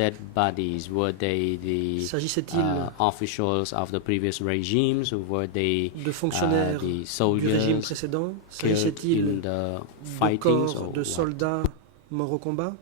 dead bodies? Were they the S'agissait-il officials of the previous regimes, or were they de fonctionnaires the du soldiers régime précédent? killed S'agissait-il in the de fightings, corps or de what? soldats morts au combat?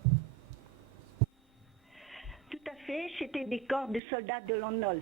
Tout à fait, c'était des corps de soldats de l'ONOL.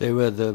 They were the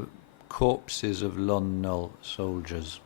corpses of Lon Nol soldiers.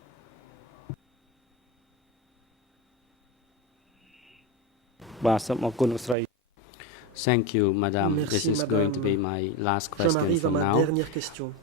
Thank you, Madam. Merci, This is going to be my last J'en question arrive à for ma now. dernière question.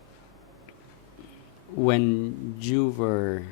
When you were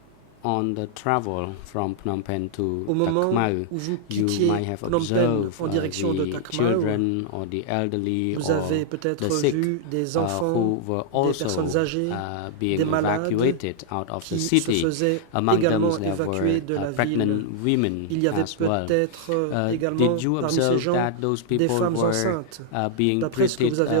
on the travel from Phnom Penh to Au moment Takmau, où vous you quittiez might have Phnom Penh observed en direction de the Takmau, children or the elderly vous or avez peut-être the sick vu des enfants, who were des personnes also âgées, being des malades evacuated out of the qui se city. faisaient Among them également there évacués were de la pregnant ville. women Il y avait as well. peut-être également Did you parmi ces observe gens that those des people femmes were enceintes. being D'après ce que treated vous avez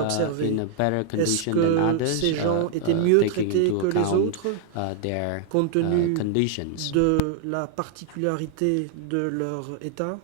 observé, in a better est-ce condition than que others, ces gens étaient mieux taking traités into que les account autres their compte tenu conditions? de la particularité de leur état?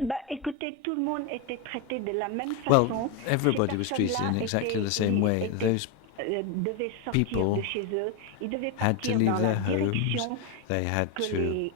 Bah, écoutez, tout le monde était traité de la même Well, façon. everybody Ces was treated in personnes-là exactly the étaient- same way. Those devaient sortir people de chez eux. Ils devaient had to partir leave dans la their homes. direction They had que to les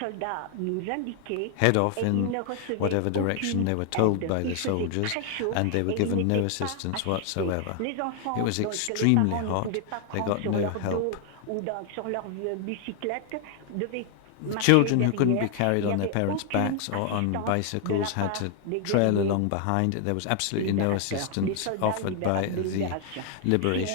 soldats nous indiquaient. head off Et ils in ne recevaient whatever direction aucune they were told aide. by the Il faisait soldiers, très chaud and they were et ils given n'étaient no pas assistance assistés. whatsoever. Les enfants, It was donc, que les extremely parents ne hot. pouvaient pas They prendre got sur no leur dos help. ou sur leur bicyclette, devaient The marcher children who couldn't be derrière. carried Il y on their avait parents' aucune backs or on assistance de bicycles la had to part des trail guerriers along behind. There was absolutely no libérateurs, des assistance soldats offered by de the libération, liberation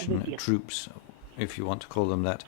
si on veut dire. troops, if you want to call them that,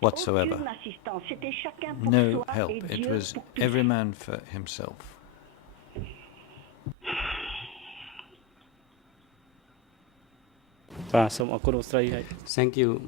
whatsoever. Aucune assistance. C'était chacun pour No soi help. et It Dieu was pour tous. every man for himself. Thank you,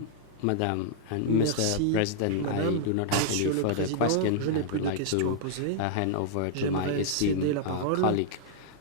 Madam. And Merci, Mr. President, Madame. I do not have any Monsieur le further Président, questions. je n'ai I plus would de like questions à to poser. hand over to my J'aimerais céder esteemed la parole colleague.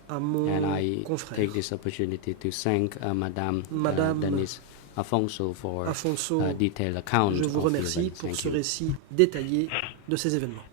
à And mon I confrère. take this opportunity to thank Madame Madame Denise Afonso for Afonso, a detailed account je vous of the remercie event. pour Thank ce you. récit détaillé de ces événements.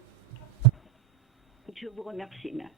Je vous remercie, madame.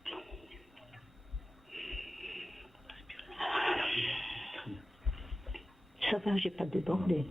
Ça va, j'ai pas débordé.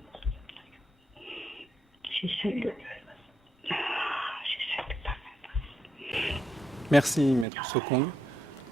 J'essaie de... Merci, Maître Sokong.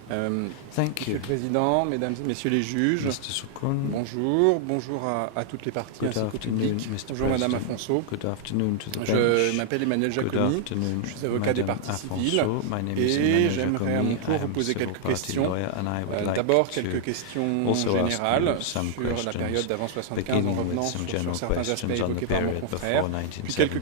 Thank Monsieur you, le Président, Mesdames et Messieurs les juges, Mr. Sukun. bonjour, bonjour à toutes les parties Good ainsi qu'au afternoon, public. Mr. Bonjour Madame President. Afonso. Good afternoon to the Je bench. m'appelle Emmanuel Good Giacomi, afternoon, je suis avocat des Madame parties Afonso. civiles My name is et Emmanuel j'aimerais à mon Giacomi. tour I vous am poser civil quelques party questions. lawyer, and I would like D'abord, to quelques questions also ask générales you some sur la questions, période d'avant 75 en beginning with revenant some sur general certains aspects questions on the évoqués par mon period confrère, before puis quelques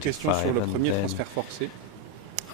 questions sur le 1975 premier and then transfert forcé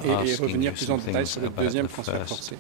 et asking revenir you plus en some détail things sur le about deuxième the transfert first, forcé.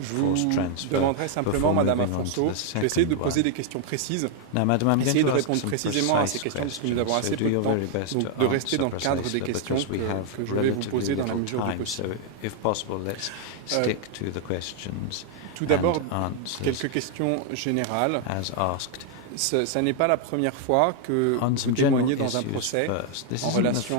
Je forced vous transfer demanderai simplement, before Madame moving on to Afonso, the je vais essayer de second poser one. des questions précises, Now, Madam, I'm going essayer de to ask répondre some précisément à ces precise questions parce que nous avons questions, assez so do peu de your temps, very best donc to de rester dans le answer cadre des precisely, questions because we have que je vais vous relatively poser dans la little mesure du time, possible. so if possible, let's stick to the questions Tout d'abord, and answers quelques questions générales. as asked. Ce n'est pas la première fois que On vous some témoignez general dans un issues procès first, this en isn't the relation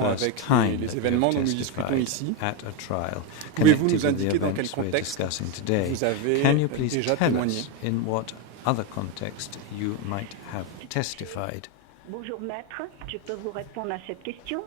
first avec time les that événements you've dont nous discutons testified ici. at a trial Pouvez-vous connected nous with the indiquer dans quel events we're contexte discussing today. vous avez Can you please déjà tell témoigné? us in what other context you might have testified? Bonjour maître, je peux vous répondre à cette question.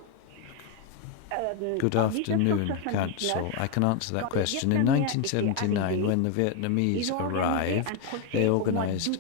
Good afternoon, Counsel. I can answer that question. In 1979, when the Vietnamese arrived, they organized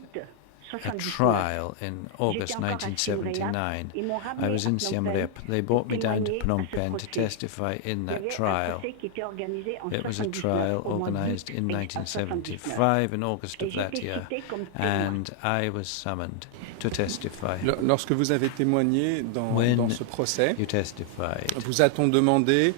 a trial in August 1979. I was in Siem Reap. They brought me down to Phnom Penh to testify in that trial. It was a trial organized in 1975, in August of that year, and I was summoned to testify. Lorsque vous avez témoigné dans ce procès, you testified, vous a-t-on demandé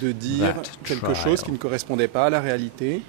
de dire quelque chose qui ne correspondait pas à la réalité?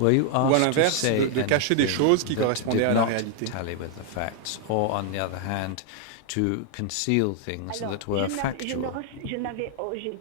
Ou à l'inverse, de cacher des choses qui correspondaient à la réalité. Or on the other hand, to conceal things that were factual.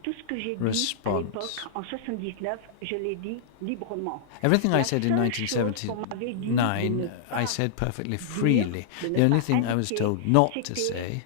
Tout ce que j'ai dit à l'époque, en 79, je l'ai dit librement. Everything I said in 1979, I said perfectly freely. The only thing I was told not to say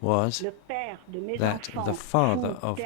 was that the father of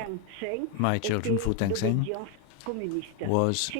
my children, Phu Teng Seng, was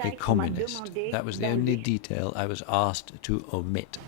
a communist. That was the only detail I was asked to omit.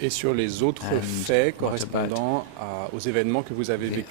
Et sur les autres faits correspondant aux événements que vous avez vécus,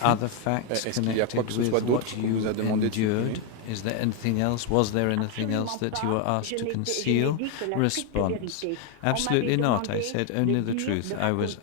est-ce qu'il y a quoi que ce soit d'autre qu'on vous a demandé de supprimer? Is there anything else? Was there anything else that you were asked to conceal? Response: absolutely not. I said only the truth. I was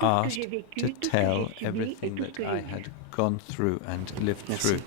asked to tell everything that I had gone through and lived through.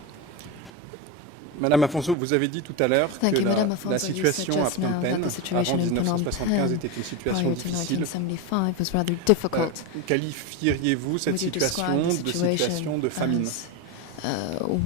Madame Afonso, vous avez dit tout à l'heure que la situation à Phnom Penh avant 1975 était une situation difficile. Qualifieriez-vous cette situation de situation de famine?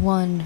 One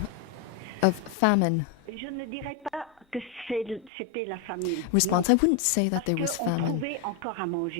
of famine. Je ne dirais pas que c'était la famine. Response: I wouldn't say that there was famine,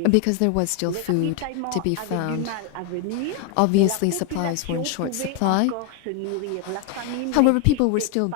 because there was still food to be found. Obviously, supplies were in short supply. However, people were still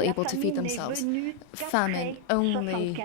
able to feed themselves. Famine only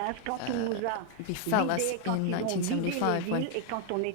befell us in 1975 when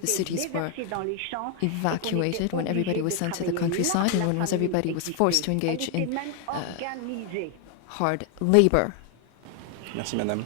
the cities were evacuated, when everybody was sent to the countryside, and when everybody was forced to engage in hard labor. Merci, Madame.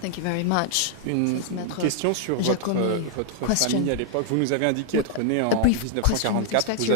Thank you very much. Une question sur votre famille à l'époque. Vous nous avez indiqué être né en 1944. Vous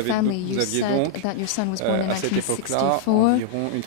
aviez donc, à cette époque-là, environ une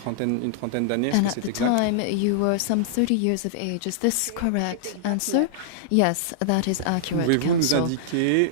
trentaine d'années. Est-ce que c'est exact? And at the time, you were some 30 years of age. Is this correct? Answer: yes, that is accurate. Pouvez-vous nous indiquer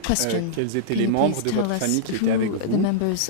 quels étaient les membres de votre famille qui étaient avec vous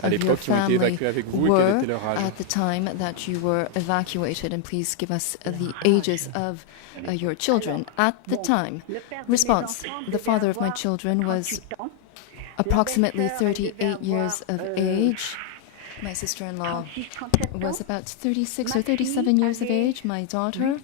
à l'époque, qui ont été évacués avec vous, et quel était leur âge? At the time that you were evacuated, and please give us the ages of your children at the time. Response: the father of my children was approximately 38 years of age. My sister-in-law was about 36 or 37 years of age. My daughter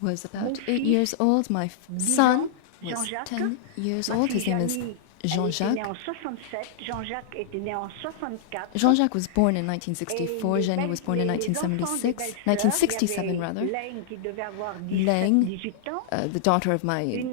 was about 8 years old. My son was 10 years old. His name is Jean-Jacques. Jean-Jacques was born in 1964. Jenny was born in 1967 rather. Leng, the daughter of my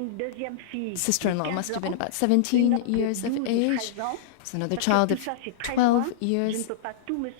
sister-in-law, must have been about 17 years of age. There's another child of 12 years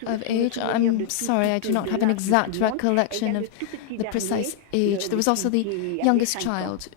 of age. I'm sorry, I do not have an exact recollection of the precise age. There was also the youngest child,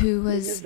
who was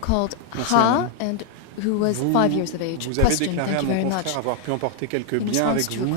called Ha, and who was 5 years of age. Vous avez déclaré à mon confrère avoir pu emporter quelques biens avec vous.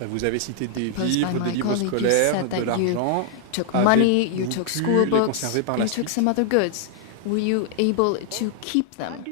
Vous avez cité des livres, des livres scolaires, de l'argent. Took money, you Avez-vous took pu school les books, conserver par la you took suite? some other goods. Were you able to keep them?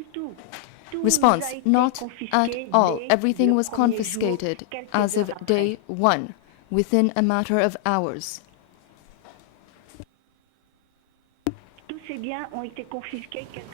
Response: not at all. Everything was confiscated as of day one, within a matter of hours.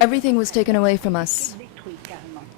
Everything was taken away from us,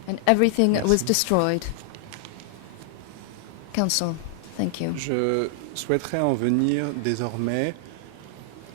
and everything was destroyed. Counsel, thank you. Je souhaiterais en venir désormais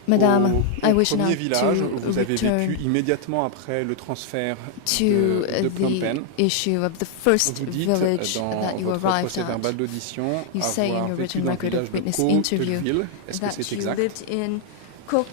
Madame, I au wish now premier village où to vous avez vécu return immédiatement après le transfert to de Phnom the Penh. issue of the first Vous dites village dans that you votre arrived procès at. verbal d'audition You say in avoir your vécu written dans le record village of de witness Ko interview Tocqueville. Est-ce que that c'est you exact? lived in Kok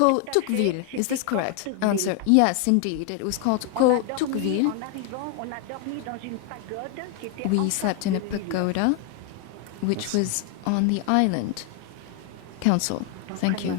Ko Tukville. Is this correct? Answer: yes, indeed. It was called Ko Tukville. We slept in a pagoda, which was on the island. Council, thank you.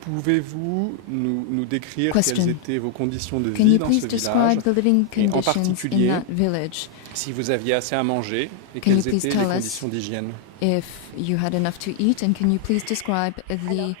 Pouvez-vous nous décrire Question. quelles étaient vos conditions de Can vie you dans please ce describe village the living et en conditions in particulier that village? si vous aviez assez à manger et Can you quelles please étaient les tell us conditions d'hygiène? if you had enough to eat, and can you please describe the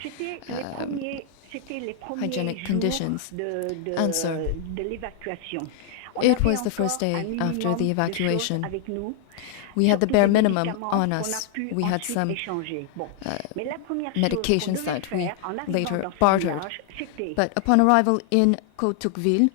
hygienic conditions? Answer: it was the first day after the evacuation. We had the bare minimum on us. We had some medications that we later bartered. But upon arrival in Ko Tukville,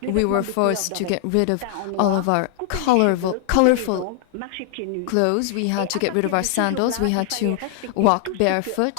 we were forced to get rid of all of our colorful clothes. We had to get rid of our sandals. We had to walk barefoot.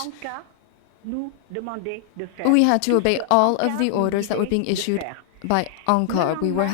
We had to obey all of the orders that were being issued by Angkor. We were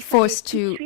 forced to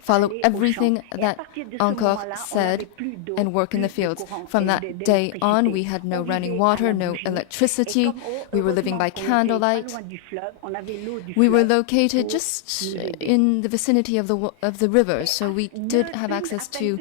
follow everything that Angkor said and work in the fields. From that day on, we had no running water, no electricity. We were living by candlelight. We were located just in the vicinity of the river, so we did have access to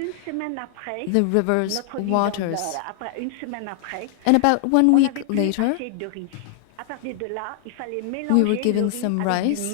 the river's waters. And about 1 week later, we were given some rice,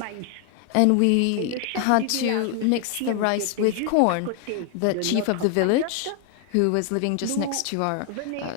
and we had to mix the rice with corn. The chief of the village, who was living just next to our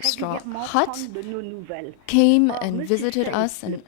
straw hut, came and visited us and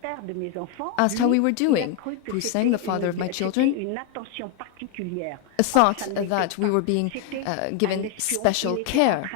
asked how we were doing. Hussein, the father of my children, thought that we were being given special care.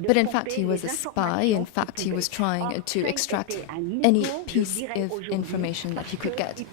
But in fact, he was a spy. In fact, he was trying to extract any piece of information that he could get.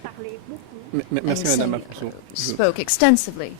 Merci, Madame Apuzzo. Spoke extensively.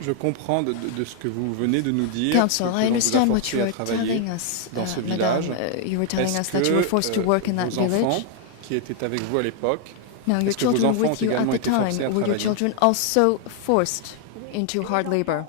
Je comprends de ce que vous venez de nous dire. Council, I understand what you à were travailler telling us, dans ce village. You were telling us that you were forced to work in that vos enfants village. qui étaient avec vous à l'époque, Now, your est-ce que vos children enfants ont with you at également the été forcés time, à were your travailler? children also forced into hard labor?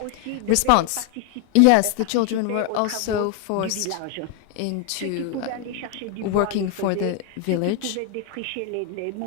Response: yes, the children were also forced into working for the village.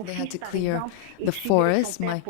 They had to clear the forest. My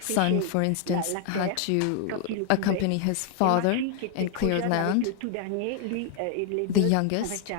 son, for instance, had to accompany his father and clear land. The youngest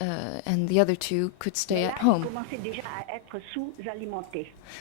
and the other two could stay at home.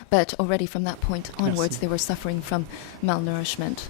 But already from that point onwards, they were suffering from malnourishment.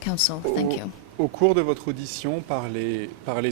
Council, thank you. Au cours de votre audition par les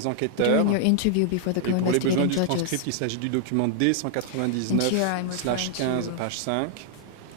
enquêteurs, During your interview before the et pour les besoins co-investigating du transcript, judges, il s'agit du document D199/15, page 5,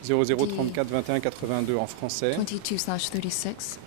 0034 21 82 en français, 22/36,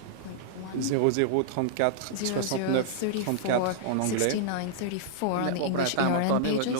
0034 69 34 en anglais. 69/34 on the English ERN pages.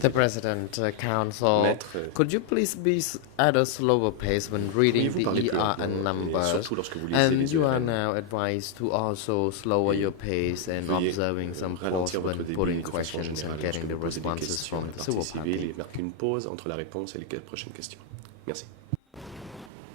The President, Council, Maître, could you please be at a slower pace when reading the parler plus ERN lentement, numbers? surtout lorsque vous lisez And les you are ERN. now advised to also slower your pace and Veuillez observing some pause ralentir when votre débit putting de façon questions générale and lorsque getting the vous posez des responses questions from à the la civil partie civile party. et marquez une pause entre la réponse et les prochaines questions. Merci.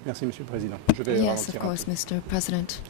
Merci, Monsieur le Président. Je vais Yes, ralentir of un course, peu. Mr. President.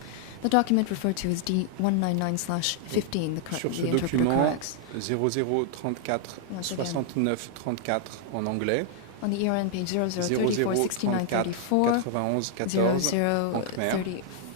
The document referred to is D199/15, Sur ce the interpreter document, corrects. 0034 Once again. 69 34 en anglais, On the ERN page 0034 69 0034 34, 91 14 en khmer.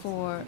0034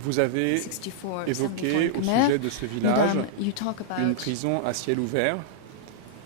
Vous avez 64 évoqué 74 au Khmer. sujet de ce village Madame, you talk une about prison à ciel ouvert.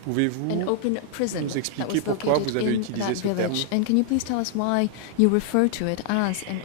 Pouvez-vous an open prison nous that expliquer was pourquoi located vous avez in utilisé that ce terme? village? And can you please tell us why you refer to it as an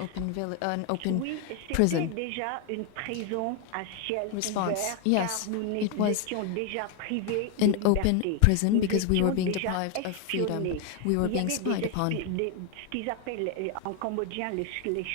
open Oui, prison? c'était déjà une prison à ciel Response: ouvert, yes, car nous it was étions déjà privés de an open liberté. prison Nous because we were étions being déjà deprived of freedom. espionnés. We were Il y being avait spied upon. ce qu'ils appellent en cambodgien les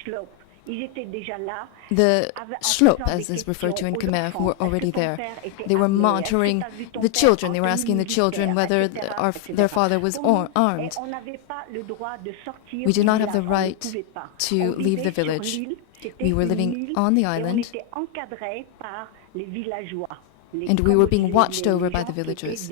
shlop. Ils étaient déjà là. The en Shlop, posant as des is referred to in questions aux Khmer, enfants. were Est-ce que already ton there. père était They were armé? Est-ce que monitoring t'as vu ton the père children. en They were asking the tenue children militaire, whether etc., their father was armed. Et on n'avait pas le droit de sortir We did du not have the village, on ne right pouvait pas. to On leave vivait the sur village. l'île, c'était We were une living île, on the et on island. était encadrés par les villageois. and we were being watched over by the villagers.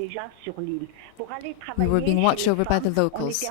We were being watched over by the locals.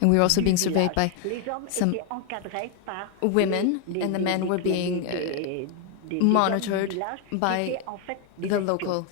And we were also being surveyed by some women, and the men were being monitored by the local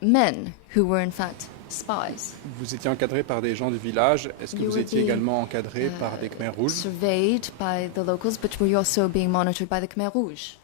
men who were in fact spies. Vous étiez encadré par des gens du village. Est-ce que vous étiez également encadré par des Khmers rouges? Surveyed by the locals, but were you also being monitored by the Khmer Rouge?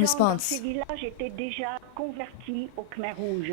Response.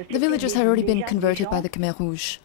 The villagers had already been converted by the Khmer Rouge.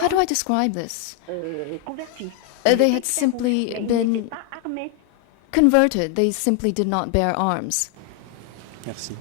How do I describe this? They had simply been converted. They simply did not bear arms. Merci.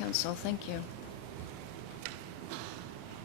Council, thank you.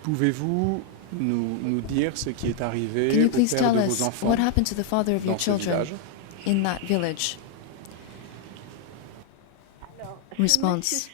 Pouvez-vous nous dire ce qui est arrivé Can you au please père tell de us vos enfants what happened to the father of your dans ce children village? in that village? Response.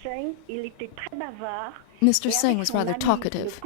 Mr. Singh was rather talkative.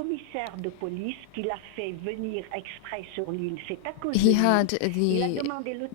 He had the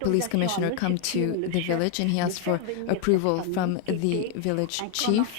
police commissioner come to the village and he asked for approval from the village chief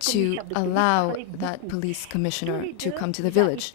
to allow that police commissioner to come to the village.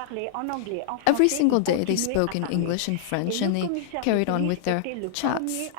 Every single day they spoke in English and French and they carried on with their chats.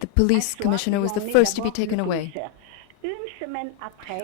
The police commissioner was the first to be taken away.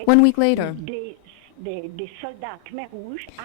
1 week later,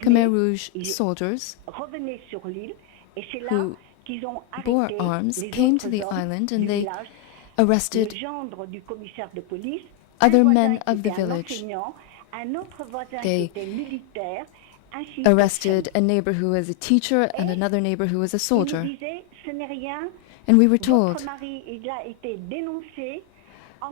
Khmer Rouge soldiers who bore arms came to the island and they arrested other men of the village. They arrested a neighbor who was a teacher and another neighbor who was a soldier. And we were told,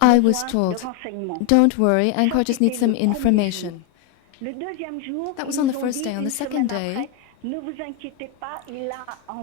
I was told, don't worry, Angkor just needs some information. That was on the first day. On the second day,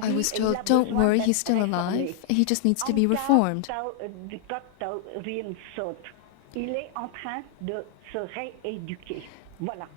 I was told, don't worry, he's still alive. He just needs to be reformed.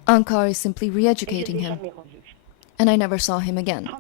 Angkor is simply re-educating him. And I never saw him again.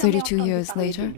32 years later,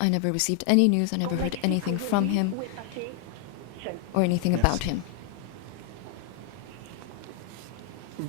I never received any news, I never heard anything from him or anything about him.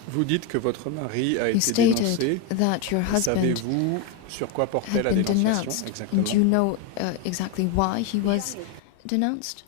Vous dites que votre mari a You été stated dénoncé. that your husband Savez-vous sur quoi portait had la been dénonciation denounced. exactement? Do you know exactly why he was denounced?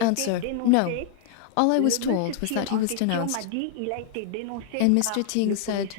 Answer, no. All I was told was that he was denounced. And Mr. Ting said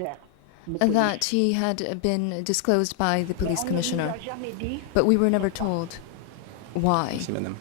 that he had been disclosed by the police commissioner. But we were never told why. Merci, madame.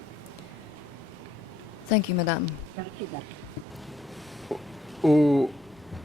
Thank you, madame.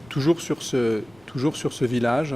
Toujours sur ce village,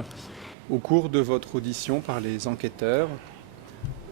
au cours de votre audition par les enquêteurs,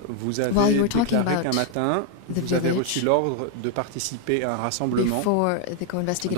vous avez déclaré qu'un matin, vous avez reçu l'ordre de participer à un rassemblement dans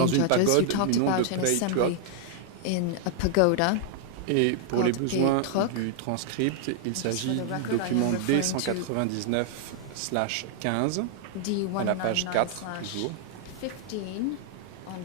une pagode du nom de Plei Tuop. Et pour les besoins du transcript, il s'agit du document D199/15, à la page 4, toujours.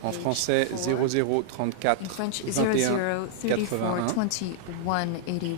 En français, 0034 21 81,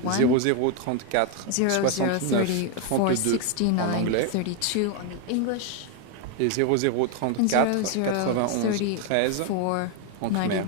0034 69 32 en anglais et 0034 91 13 en khmer.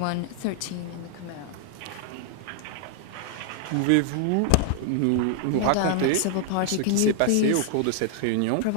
Pouvez-vous nous raconter ce qui s'est passé au cours de cette réunion et ce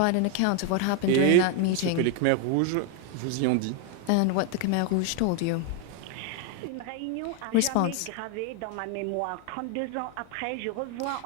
que les Khmers rouges vous y ont dit? And what the Khmer Rouge told you. Response.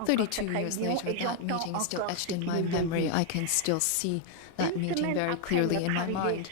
32 years later, that meeting is still etched in my memory. I can still see that meeting very clearly in my mind.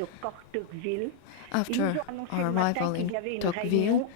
After our arrival in Tocqueville,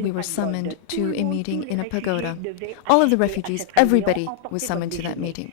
we were summoned to a meeting in a pagoda. All of the refugees, everybody was summoned to that meeting.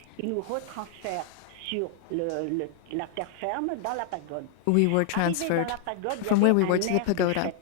We were transferred from where we were to the pagoda.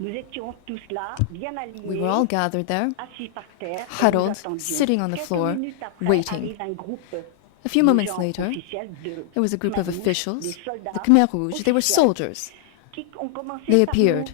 We were all gathered there, huddled, sitting on the floor, waiting. A few moments later, there was a group of officials, the Khmer Rouge. They were soldiers. They appeared,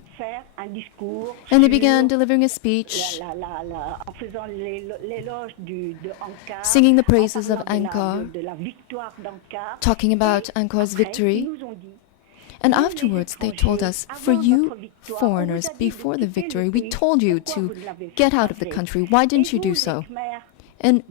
and they began delivering a speech, singing the praises of Angkor, talking about Angkor's victory. And afterwards, they told us, for you foreigners, before the victory, we told you to get out of the country. Why didn't you do so? And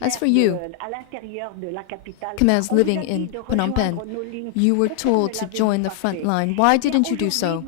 as for you, Khmers living in Phnom Penh, you were told to join the front line. Why didn't you do so?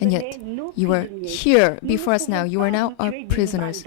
And yet, you are here before us now. You are now our prisoners.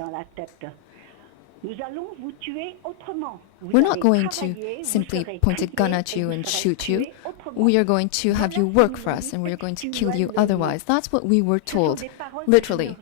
We're not going to simply point a gun at you and shoot you. We are going to have you work for us, and we are going to kill you otherwise. That's what we were told, literally.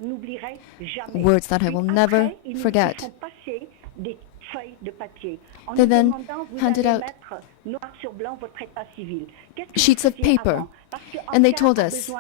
Words that I will never forget. They then handed out sheets of paper, and they told us,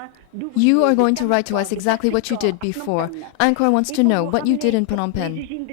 you are going to write to us exactly what you did before. Angkor wants to know what you did in Phnom Penh.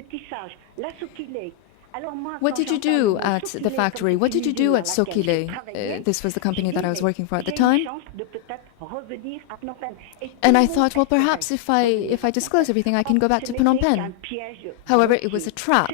What did you do at the factory? What did you do at Sokile? This was the company that I was working for at the time. And I thought, well, perhaps if I disclose everything, I can go back to Phnom Penh. However, it was a trap.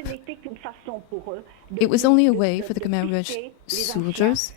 It was only a way for the Khmer Rouge soldiers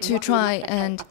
to try and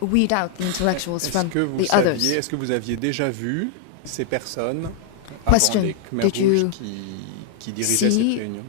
weed out the intellectuals from the others. Est-ce que vous aviez déjà vu ces personnes Question, avant les Khmer Rouges qui dirigeaient cette réunion?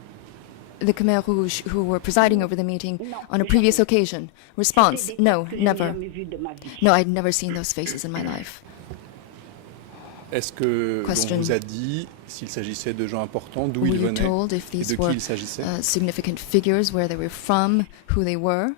The Khmer Rouge who were presiding over the meeting on a previous occasion? Response, no, never. No, I'd never seen those faces in my life. Est-ce que l'on vous a dit s'il s'agissait de gens importants, d'où ils venaient et de qui il s'agissait? Significant figures, where they were from, who they were?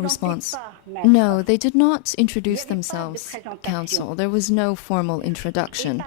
Response, no, they did not introduce themselves, Council. There was no formal introduction.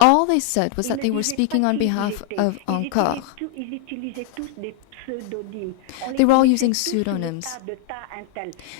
All they said was that they were speaking on behalf of Angkor. They were all using pseudonyms.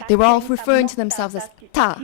They were all referring to themselves as Ta.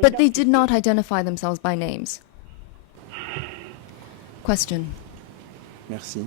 But they did not identify themselves by names. Question. Merci.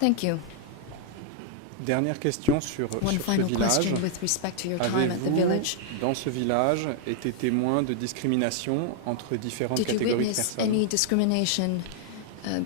Thank you. Dernière question sur ce village. Avez-vous, dans ce village, été témoin de discrimination entre différentes catégories de personnes? Any discrimination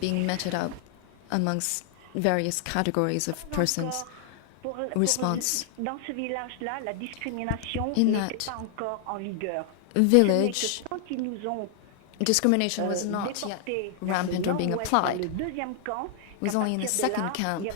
being meted out amongst various categories of persons? Response. In that village, discrimination was not yet rampant or being applied. It was only in the second camp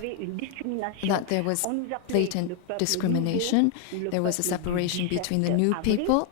that there was blatant discrimination. There was a separation between the new people,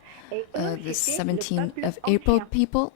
the 17th of April people,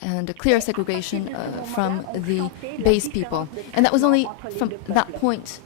and a clear segregation from the base people. And that was only from that point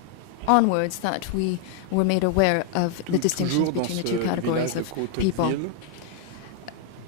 onwards that we were made aware of the distinctions between the two categories of people.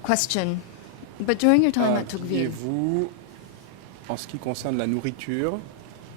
Question. But during your time at Tocqueville, aviez-vous, en ce qui concerne la nourriture,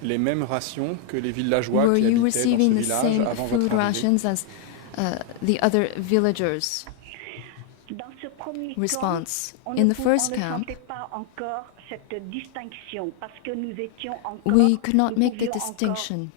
les mêmes rations que les villageois qui habitaient dans ce village avant votre arrivée? As the other villagers? Response. In the first camp, we could not make the distinction.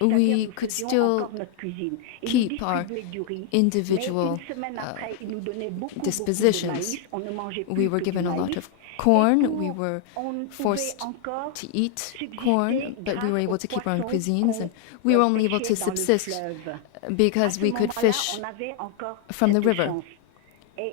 We could still keep our individual dispositions. We were given a lot of corn. We were forced to eat corn, but we were able to keep our own cuisines, and we were only able to subsist because we could fish from the river.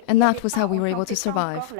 And that was how we were able to survive.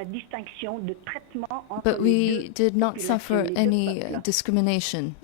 But we did not suffer any discrimination,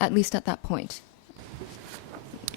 at least at that point,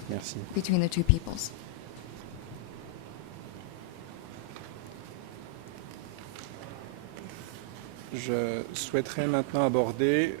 Merci. Between the two peoples. Je souhaiterais maintenant aborder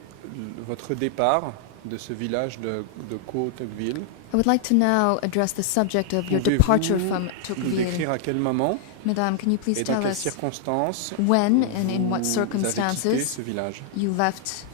votre départ de ce village de Tocqueville. I would like to now address the subject of your departure from Pouvez-vous nous décrire à quel moment Madame, can you please et dans tell quelles us circonstances when and in what vous avez quitté circumstances ce village? you left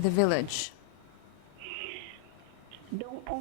the village?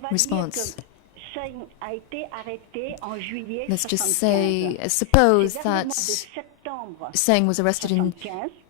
Response. Let's just say, suppose that Seng was arrested in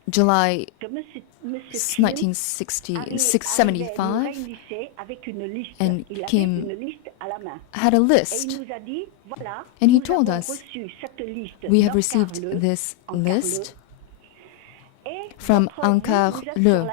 July 1975, and Kim had a list, and he told us, we have received this list from Ankar Le,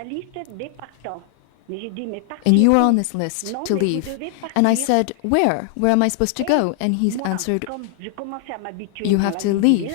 and you are on this list to leave. And I said, where? Where am I supposed to go? And he answered, you have to leave.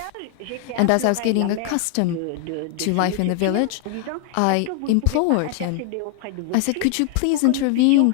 And as I was getting accustomed to life in the village, I implored him. I said, could you please intervene?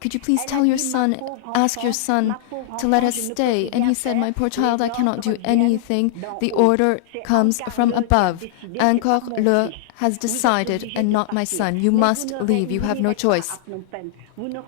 Could you please tell your son, ask your son to let us stay? And he said, my poor child, I cannot do anything. The order comes from above. Ankar Le has decided, and not my son. You must leave. You have no choice.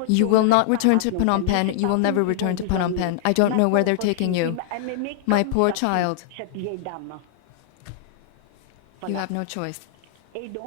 You will not return to Phnom Penh. You will never return to Phnom Penh. I don't know where they're taking you. My poor child. You have no choice. And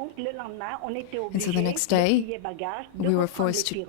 so the next day, we were forced to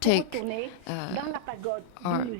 take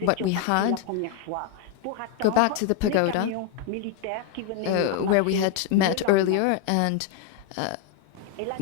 what we had, go back to the pagoda where we had met earlier, and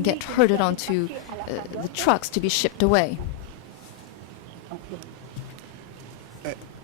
get herded onto the trucks to be shipped away.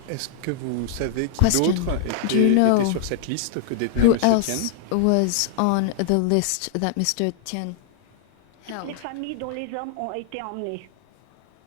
Est-ce que vous savez qui Question. d'autre Do you know était sur cette liste que détenait who M. Tien? else was on the list that Mr. Tien held? Les familles dont les hommes ont été emmenés.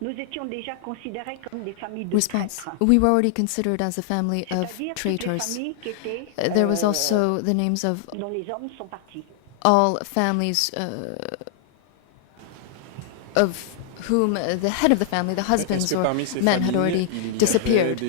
Nous étions déjà considérés comme des familles de Response. traîtres. We were already considered as a family of C'est-à-dire toutes les traitors. familles qui étaient, There was also the names of dont les hommes sont partis. all families of whom the head of the family, the husbands or men, had already disappeared.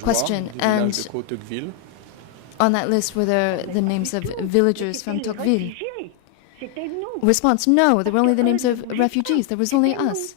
Question. And on that list were there the names of villagers from Tocqueville? Response. No, there were only the names of refugees. There was only us.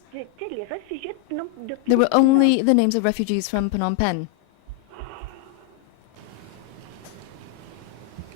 There were only the names of refugees from Phnom Penh.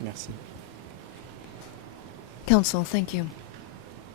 Merci. Counsel, thank you.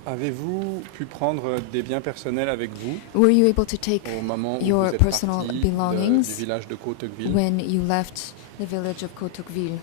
Avez-vous pu prendre des biens personnels avec vous Were you able to take au moment où your vous êtes personal parti belongings du village de Côte-Tocqueville? when you left the village of Côte-Tocqueville?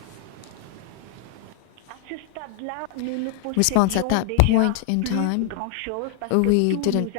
Response. At that point in time, we didn't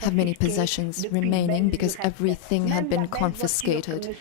have many possessions remaining because everything had been confiscated.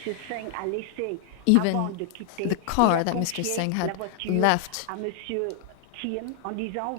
Even the car that Mr. Seng had left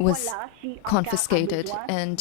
was confiscated, and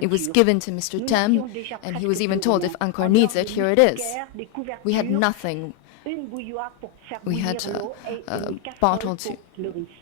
it was given to Mr. Tem, and he was even told, if Angkor needs it, here it is. We had nothing. We had a bottle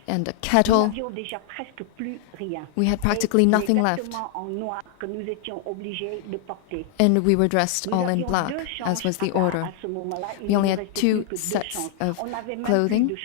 and a kettle. We had practically nothing left. And we were dressed all in black, as was the order. We only had 2 sets of clothing.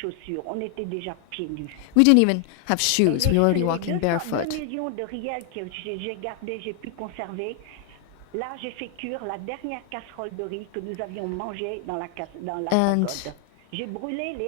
We didn't even have shoes. We were already walking barefoot. Là, j'ai fait cuire la dernière casserole de riz que nous avions mangée dans la pagode. J'ai brûlé les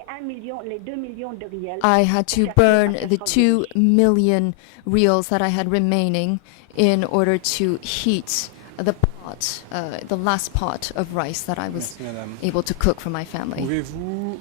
2 millions de riels. I had to burn the 2 million reals that I had remaining in order to heat the pot, the last pot of rice that I was able to cook for my family. Pouvez-vous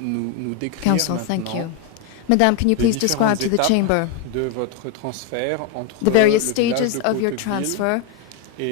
nous décrire Counsel, thank you. Madame, can you please describe to the chamber de votre transfert entre the various le stages village de of your Côte-Tocqueville transfer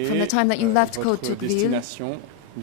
from the time that you left Côte-Tocqueville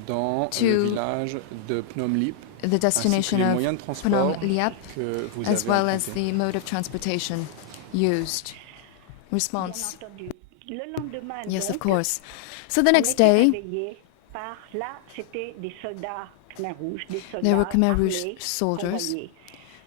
dans le village de Phnom Lip, the destination of Phnom Liap, as well as empruntés. the mode of transportation used? Response. Yes, of course. So the next day, there were Khmer Rouge soldiers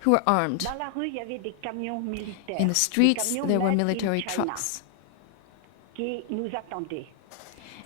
who were armed. In the streets, there were military trucks.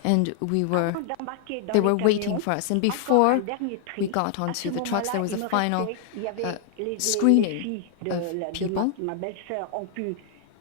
And they were waiting for us. And before we got onto the trucks, there was a final screening of people.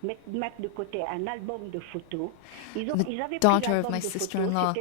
mettre de côté un album de photos. The daughter of my sister-in-law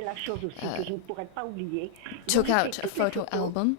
took out a photo album,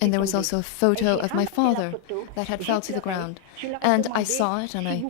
and there was also a photo of my father that had fell to the ground. And I saw it, and I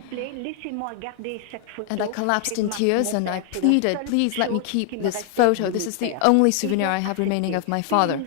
collapsed in tears, and I pleaded, please let me keep this photo. This is the only souvenir I have remaining of my father.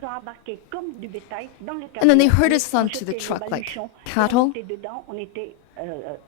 And then they herded us onto the truck like cattle.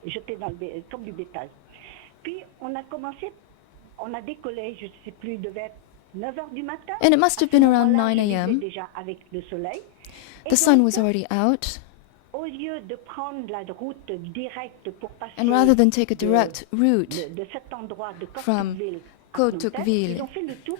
Jeté comme du bétail. Puis on a décollé, je ne sais plus, devait être 9 heures du matin. And it must have been around 9 a.m. Déjà avec le soleil. The sun was already out. Au lieu de prendre la route directe pour passer and rather than take a direct route de cet endroit de from Kotukville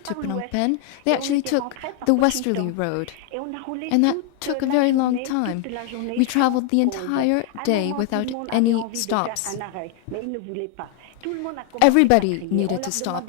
to Phnom Penh, they actually took the westerly road, and that took a very long time. We traveled the entire day without any stops. Everybody needed to stop.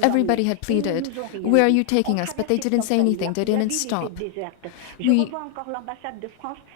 Everybody had pleaded, where are you taking us? But they didn't say anything. They didn't stop. We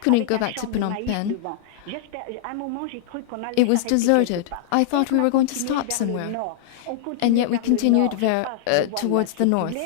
couldn't go back to Phnom Penh. It was deserted. I thought we were going to stop somewhere. And yet we continued towards the north.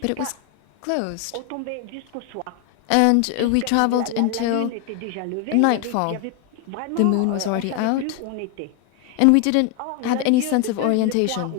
But it was closed. And we traveled until nightfall. The moon was already out, and we didn't have any sense of orientation.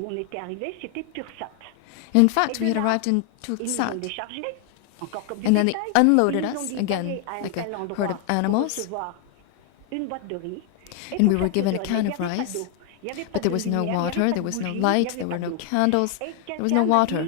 In fact, we had arrived in Tulsat, and then they unloaded us, again, like a herd of animals, and we were given a can of rice. But there was no water, there was no light, there were no candles, there was no water.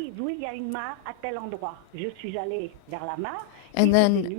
And then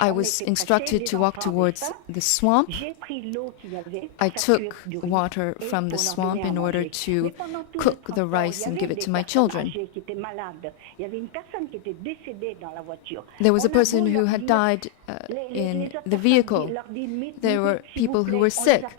I was instructed to walk towards the swamp. I took water from the swamp in order to cook the rice and give it to my children. There was a person who had died in the vehicle. There were people who were sick.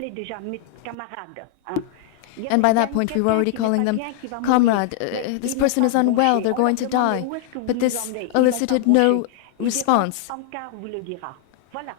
And by that point, we were already calling them, "Comrade, this person is unwell, they're going to die." But this elicited no response.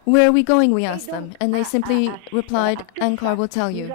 "Where are we going?" we asked them, and they simply replied, "Angkor will tell you."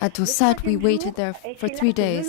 At Tulsat, we waited there for 3 days.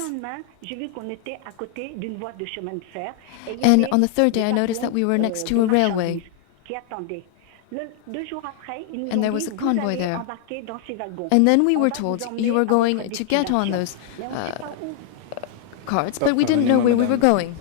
And on the third day, I noticed that we were next to a railway. And there was a convoy there. And then we were told, "You were going to get on those carts," but we didn't know where we were going.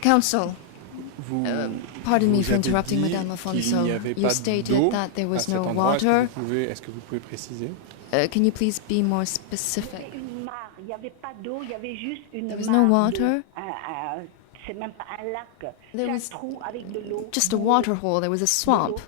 Council, pardon me for interrupting, Madame Alfonso. You stated that there was no water. Can you please be more specific? There was no water. There was just a water hole. There was a swamp.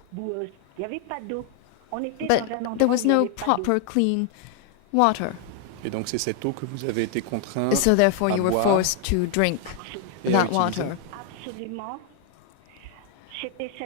But there was no proper clean water. So therefore you were forced to drink that water.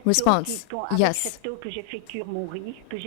Response: yes.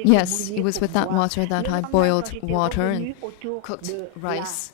Yes, it was with that water that I boiled water and cooked rice.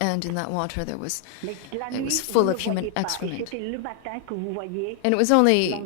And in that water it was full of human excrement. And it was only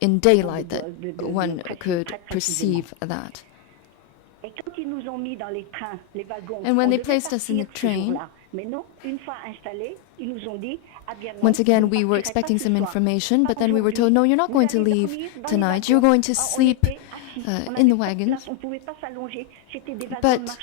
in daylight that one could perceive that. And when they placed us in the train, once again we were expecting some information, but then we were told, "No, you're not going to leave tonight. You're going to sleep in the wagons." But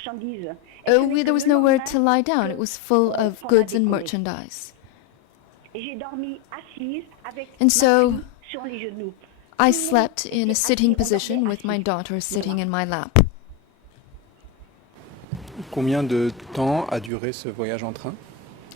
there was nowhere to lie down. It was full of goods and merchandise. And so I slept in a sitting position with my daughter sitting in my lap. Combien de temps a duré ce voyage en train?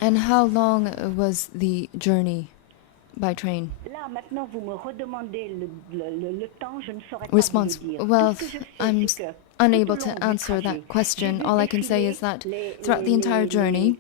And how long was the journey by train? Response: well, I'm unable to answer that question. All I can say is that throughout the entire journey,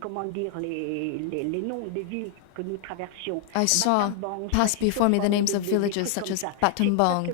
I saw pass before me the names of villages such as Battambang.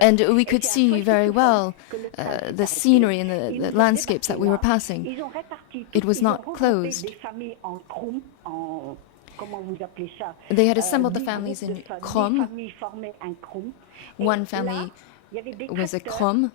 And we could see very well the scenery and the landscapes that we were passing. it was not closed. They had assembled the families in Krom. One family was a Krom.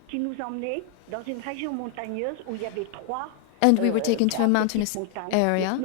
And we were taken to a mountainous area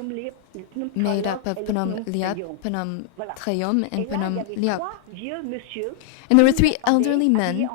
made up of Phnom Liap, Phnom Trayom, and Phnom Liap. And there were 3 elderly men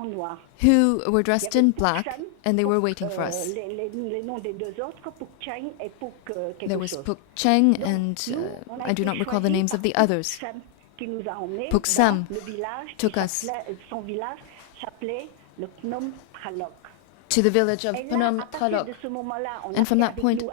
who were dressed in black, and they were waiting for us. There was Puk Cheng, and I do not recall the names of the others. Puk Sam took us to the village of Phnom Tralok. And from that point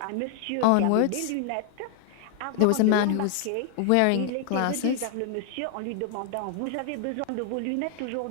onwards, there was a man who was wearing glasses,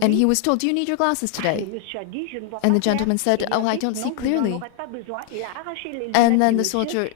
and he was told, "Do you need your glasses today?" And the gentleman said, "Oh, I don't see clearly." And then the soldier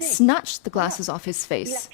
snatched the glasses off his face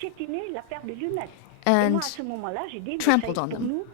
and trampled on them.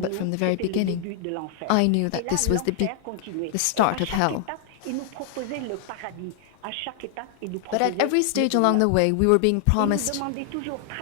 But from the very beginning, I knew that this was the start of hell. But at every stage along the way, we were being promised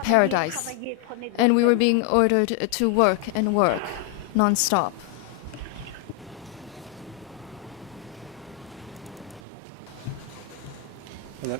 paradise, and we were being ordered to work and work non-stop.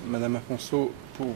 Madame Afonso, pour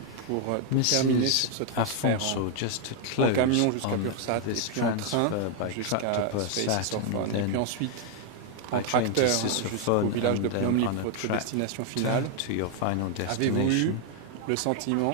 terminer sur ce transfert en camion jusqu'à Pursat et puis en train jusqu'à Sisophone et puis ensuite en tracteur jusqu'au village de Phnom Lip, votre destination finale, avez-vous eu le sentiment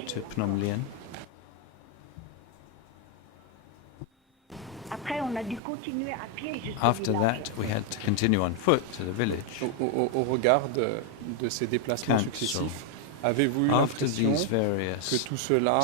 After that, we had to continue on foot to the village. Au regard de ces déplacements successifs, avez-vous eu l'impression que tout cela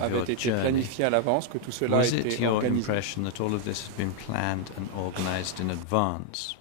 avait été planifié à l'avance, que tout cela a été organisé? Was it your impression that all of this had been planned and organized in advance?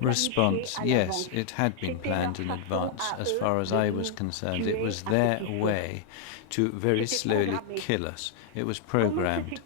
Response: yes, it had been planned in advance. As far as I was concerned, it was their way to very slowly kill us. It was programmed.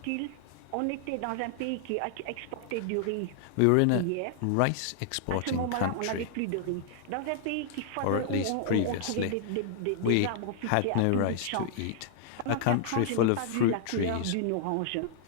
We were in a rice exporting country, or at least previously. We had no rice to eat. A country full of fruit trees.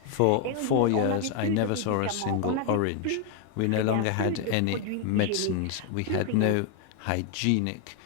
For 4 years, I never saw a single orange. We no longer had any medicines. We had no hygienic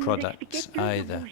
products either.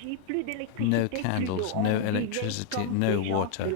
No candles, no electricity, no water.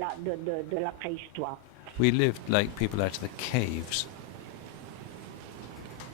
We lived like people out of the caves.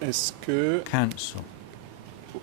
Est-ce que,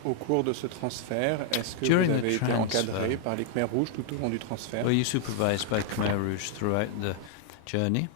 au cours de ce transfert, est-ce que vous avez été encadré par les Khmers rouges tout au long du transfert? Were you supervised by Khmer Rouge throughout the journey?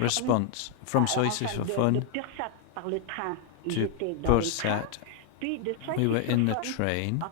Response: from Soi Sisophone to Pursat, we were in the train,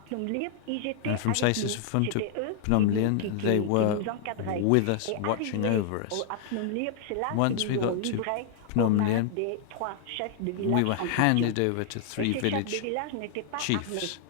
and from Soi Sisophone to Phnom Lien, they were with us, watching over us. Once we got to Phnom Lien, we were handed over to 3 village chiefs.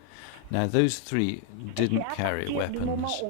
Now, those 3 didn't carry weapons.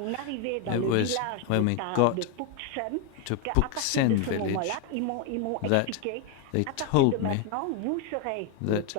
It was when we got to Puk Sen village that they told me that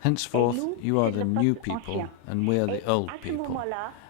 henceforth you are the new people and we are the old people.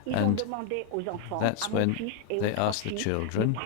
And that's when they asked the children,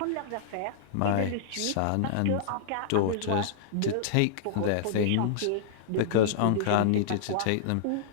my son and daughters, to take their things, because Angkar needed to take them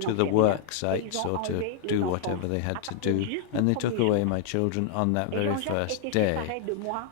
to the work sites or to do whatever they had to do, and they took away my children on that very first day.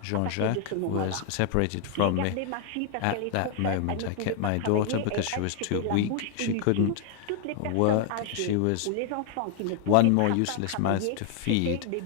Jean-Jacques was separated from me at that moment. I kept my daughter because she was too weak. She couldn't work. She was one more useless mouth to feed.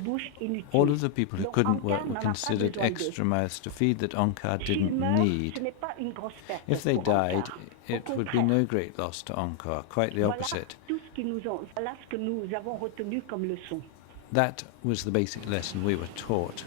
All of the people who couldn't work were considered extra mouths to feed that Angkar didn't need. If they died, it would be no great loss to Angkar, quite the opposite. That was the basic lesson we were taught.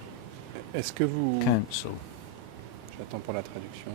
Est-ce que vous... Council. J'attends pour la traduction.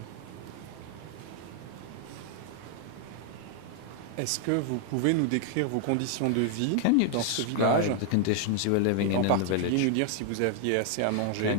Est-ce que vous pouvez nous décrire vos conditions de vie dans ce village? The conditions you were living et en in the particulier village? nous dire si vous aviez assez à manger,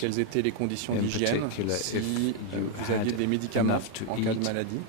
quelles étaient les conditions d'hygiène, si vous aviez des médicaments en cas de maladie?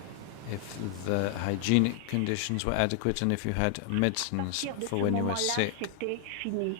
If the hygienic conditions were adequate and if you had medicines for when you were sick.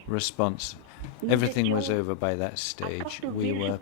Response. Everything was over by that stage. We were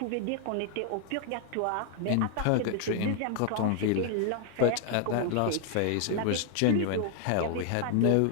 in purgatory in Cotonville, but at that last phase it was genuine hell. We had no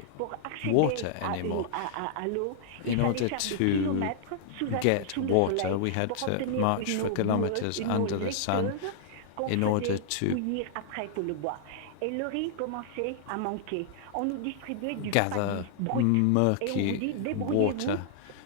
water anymore. In order to get water, we had to march for kilometers under the sun in order to gather murky water,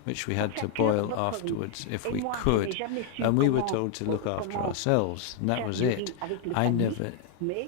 which we had to boil afterwards if we could, and we were told to look after ourselves, and that was it. I never knew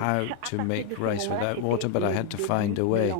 how to make rice without water, but I had to find a way.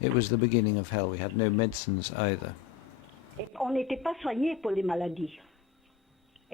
It was the beginning of hell. We had no medicines either.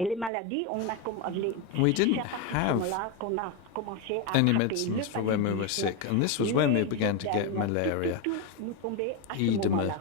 We didn't have any medicines for when we were sick, and this was when we began to get malaria, edema,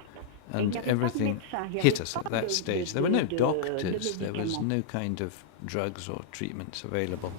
and everything hit us at that stage. There were no doctors, there was no kind of drugs or treatments available.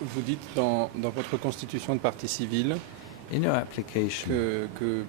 Vous dites dans votre constitution de partie civile in your application que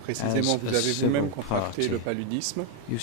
précisément vous avez vous-même contracté le paludisme et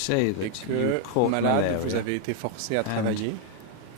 que malade vous avez été forcé à travailler.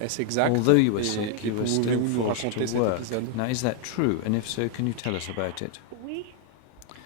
Est-ce exact? Although you were sick, you were still nous forced raconter to cet work. épisode? Now, is that true? And if so, can you tell us about it?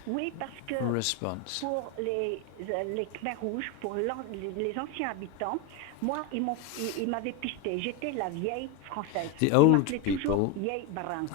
Oui, parce que Response. pour les Khmers rouges, pour les anciens habitants, moi, ils m'avaient pisté. J'étais la vieille française. The old people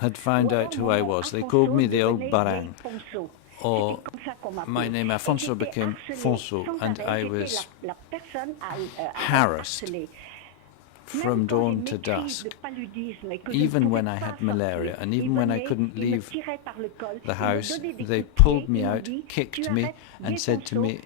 had found out who I was. They called me the old Barang. Or my name Afonso became Fonso, and I was harassed from dawn to dusk, even when I had malaria, and even when I couldn't leave the house. They pulled me out, kicked me, and said to me,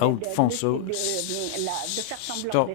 "Old Fonso, stop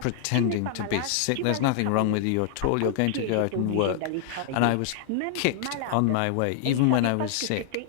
pretending to be sick. There's nothing wrong with you. You're tall. You're going to go out and work." And I was kicked on my way, even when I was sick.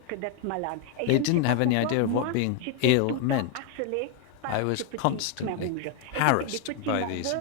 They didn't have any idea of what being ill meant. I was constantly harassed by these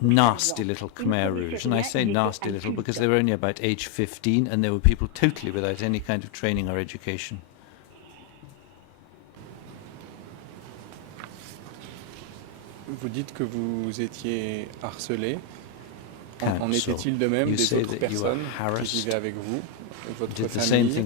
nasty little Khmer Rouge. And I say nasty little because they were only about age 15, and they were people totally without any kind of training or education. Vous dites que vous étiez harcelé. En était-il de même des autres personnes qui vivaient avec vous, votre famille,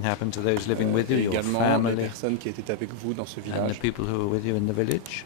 également les personnes qui étaient avec vous dans ce village? And the people who were with you in the village?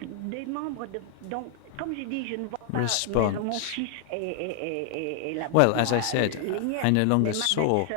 Des membres de, donc, comme j'ai dit, je ne vois pas Response. mon fils et la Well, as I said, I no longer saw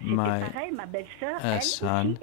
my son.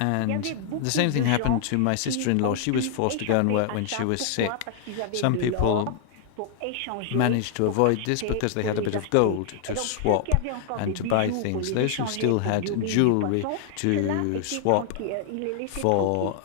And the same thing happened to my sister-in-law. She was forced to go and work when she was sick. Some people managed to avoid this because they had a bit of gold to swap and to buy things. Those who still had jewelry to swap for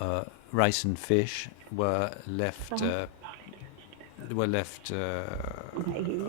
rice and fish were left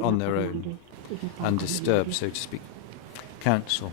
on their own, undisturbed, so to speak. Counsel.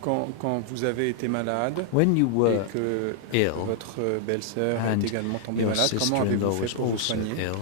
Quand vous avez été malade When you were et que ill, votre belle-sœur est également tombée your malade, comment avez-vous sister-in-law fait was pour vous also soigner? ill,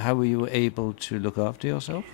how were you able to look after yourself?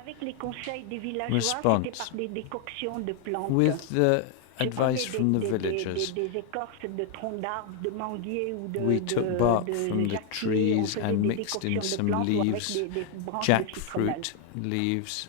Avec les conseils des villageois, Response. c'était par des décoctions de plantes. With the advice from the villagers, des écorces de troncs d'arbres, de manguiers ou de we took bark from the jacquier. trees On faisait and des mixed in décoctions de some plantes ou avec leaves, des branches de jackfruit leaves,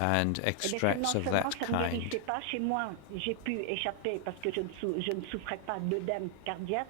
and extracts of that ça ne kind. guérissait pas. Chez moi, j'ai pu échapper parce que je ne souffrais pas d'œdème cardiaque.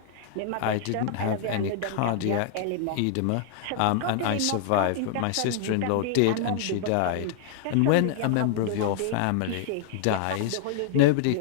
I didn't have any cardiac edema, and I survived, but my sister-in-law did, and she died. And when a member of your family dies, nobody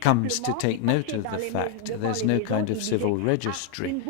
comes to take note of the fact. There's no kind of civil registry.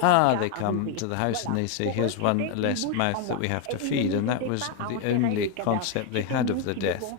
They come to the house and they say, here's one less mouth that we have to feed, and that was the only concept they had of the death.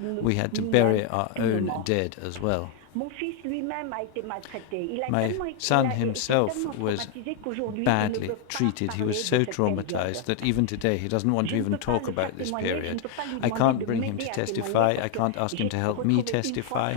We had to bury our own dead as well. My son himself was badly treated. He was so traumatized that even today he doesn't want to even talk about this period. I can't bring him to testify. I can't ask him to help me testify,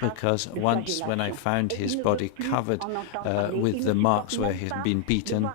because once when I found his body covered with the marks where he had been beaten,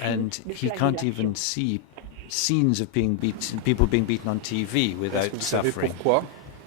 and he can't even see scenes of being beaten, people being beaten on TV without suffering.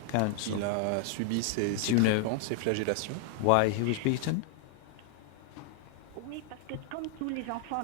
Counsel, il a subi ces traitements, ces flagellations? Why he was beaten?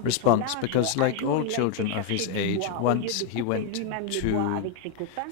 Response, because like all children of his age, once he went to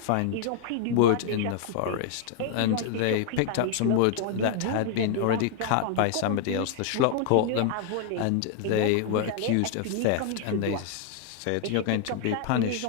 find wood in the forest, and they picked up some wood that had been already cut by somebody else. The Schlop caught them, and they were accused of theft, and they said, you're going to be punished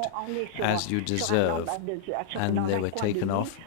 as you deserve, and they were taken off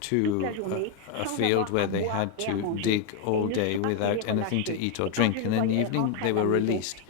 to a field where they had to dig all day without anything to eat or drink, and in the evening they were released.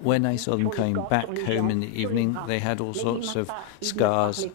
When I saw them coming back home in the evening, they had all sorts of scars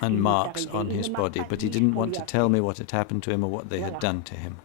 and marks on his body, but he didn't want to tell me what had happened to him or what they had done to him.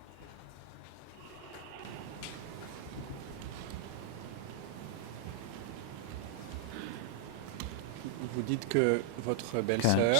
Vous dites que votre belle-sœur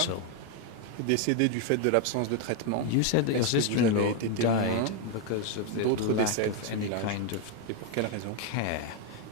est décédée du fait de l'absence de traitement. You said that your sister-in-law died because of the lack of any kind of care.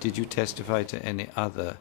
Did you testify to any other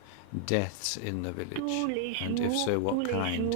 deaths in the village? And if so, what kind?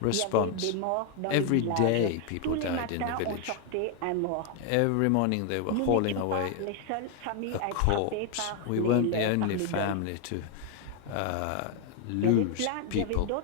Response: every day people died in the village. Every morning they were hauling away a corpse. We weren't the only family to lose people.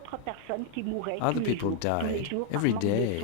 Other people died every day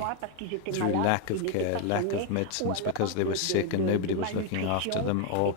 through lack of care, lack of medicines, because they were sick and nobody was looking after them, or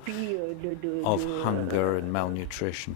of hunger and malnutrition.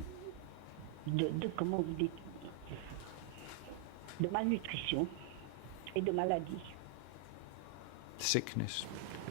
De malnutrition et de maladie. Sickness,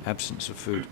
absence of food.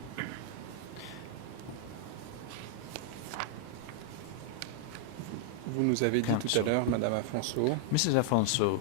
Vous nous avez dit tout à l'heure, Madame Afonso, Mrs. Afonso,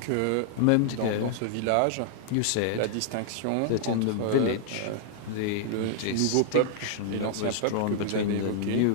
que dans ce village, la distinction entre le nouveau peuple et l'ancien peuple que vous avez évoqué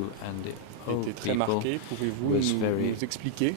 était très marquée. Pouvez-vous nous expliquer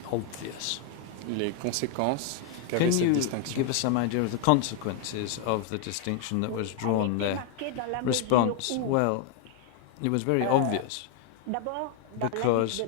les conséquences qu'avait cette distinction? Can you give us some idea of the consequences of the distinction that was drawn there? Response: well, it was very obvious. Because,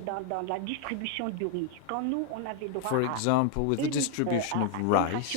for example, with the distribution of rice,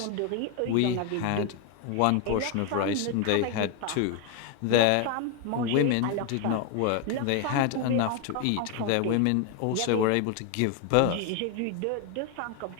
we had one portion of rice and they had two. Their women did not work. They had enough to eat. Their women also were able to give birth.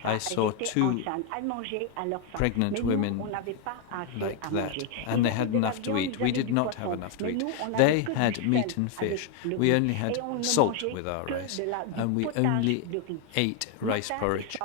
I saw two pregnant women like that, and they had enough to eat. We did not have enough to eat. They had meat and fish. We only had salt with our rice, and we only ate rice porridge.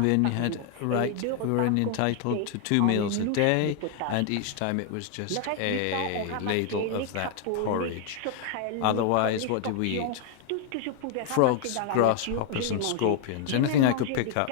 We only had we were only entitled to 2 meals a day, and each time it was just a ladle of that porridge. Otherwise, what did we eat? Frogs, grasshoppers, and scorpions. Anything I could pick up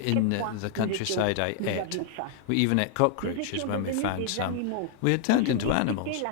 in the countryside I ate. We even ate cockroaches when we found some. We had turned into animals.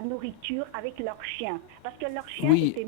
We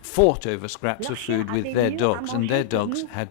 fought over scraps of food with their dogs, and their dogs had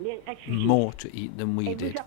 more to eat than we did.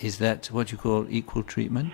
Is that what you call equal treatment?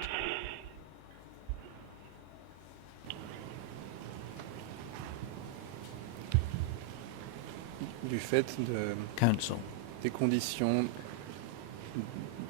Du fait des conditions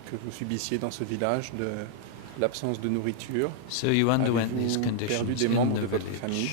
que vous subissiez dans ce village, de l'absence de nourriture, so you underwent these conditions perdu des membres de votre famille?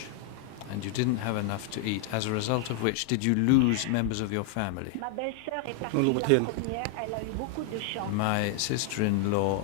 and you didn't have enough to eat, as a result of which did you lose members of your family? Ma belle-sœur est partie la première, elle a eu beaucoup de chance. My sister-in-law...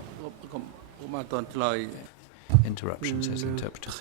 Interruption, says interpreter.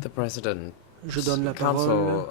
The President. Je donne la parole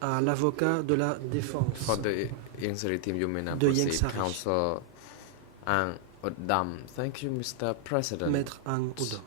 à l'avocat de la défense for the Yang team, you may now de proceed. Ieng Sary. Counsel Ang Odam. Thank you, Mr. President. Maître Ang Odam.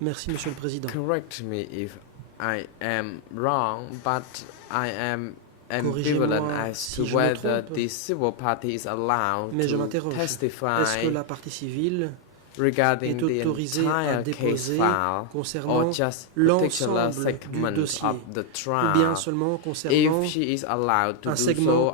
Merci, Monsieur le Président. Correct me if I am wrong, but I am ambivalent as to whether the civil party is allowed to testify est-ce que la partie civile regarding est autorisée à déposer concernant l'ensemble du dossier, ou bien seulement concernant un segment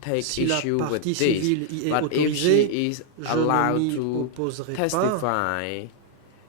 précis. Si la partie civile y est autorisée, je ne m'y opposerai pas.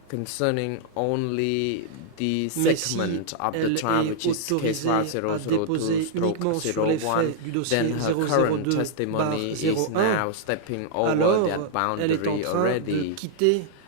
Concerning only the segment of the trial, which is case file 002/01, then her current testimony is now stepping over that boundary already.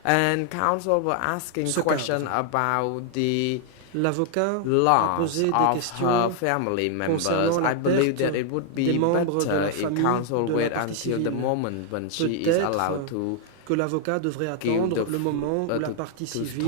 And counsel were asking questions about the loss of her family members. I believe that it would be better if counsel wait until the moment when she is allowed to que l'avocat devrait attendre le moment où la partie civile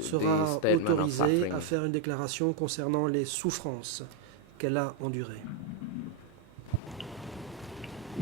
sera autorisée à faire une déclaration concernant les souffrances qu'elle a endurées.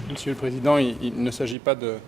Monsieur le Président, il ne s'agit pas de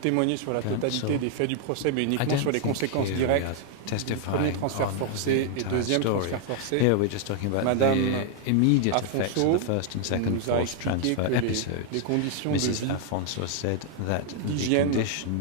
témoigner sur la totalité des faits du procès, mais uniquement sur les conséquences directes du premier transfert forcé et deuxième transfert forcé. Madame Afonso nous a expliqué que les conditions de vie, d'hygiène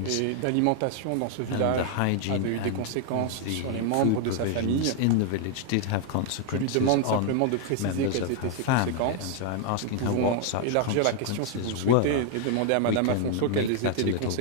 et d'alimentation dans ce village avaient eu des conséquences sur les membres de sa famille. Je lui demande simplement de préciser quelles étaient ces conséquences. Nous pouvons élargir la question si vous le souhaitez et demander à Madame Afonso quelles étaient les conséquences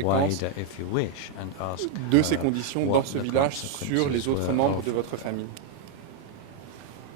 de ces conditions dans ce village sur les autres membres de votre famille.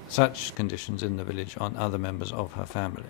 Such conditions in the village on other members of her family.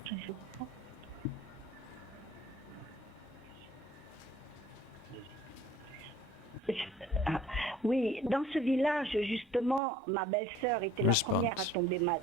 Oui, dans ce village, justement, ma belle-sœur était la première à tomber malade.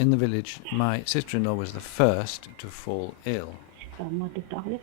In the village, my sister-in-law was the first to fall ill. C'est à moi de parler.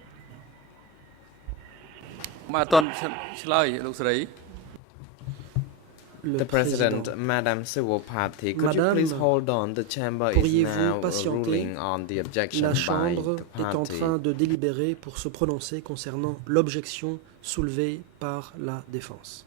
The President, Madam Civil Party, could you please hold on? The chamber is now ruling on the objection La by Chambre the est en party. train de délibérer pour se prononcer concernant l'objection soulevée par la défense.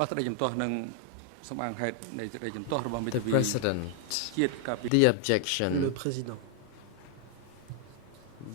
The President, the objection Le président.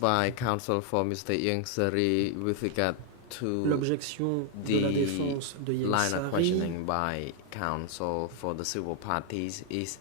by counsel for Mr. Ieng Sari with regard to L'objection de la défense de Ieng line of Sari questioning by counsel for the civil parties is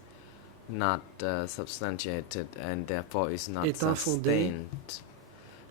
not substantiated and therefore is not sustained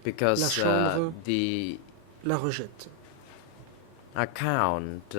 because the la rejette. Account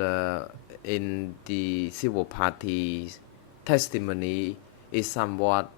in the civil party's testimony is somewhat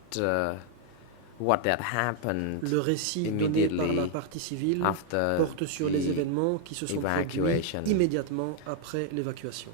what that happened Le récit donné par la partie civile porte sur les événements qui se sont produits immédiatement après l'évacuation.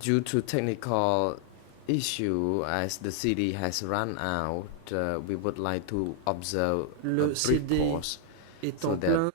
Due to technical issue, as the CD has run out, we would like to observe a brief pause so that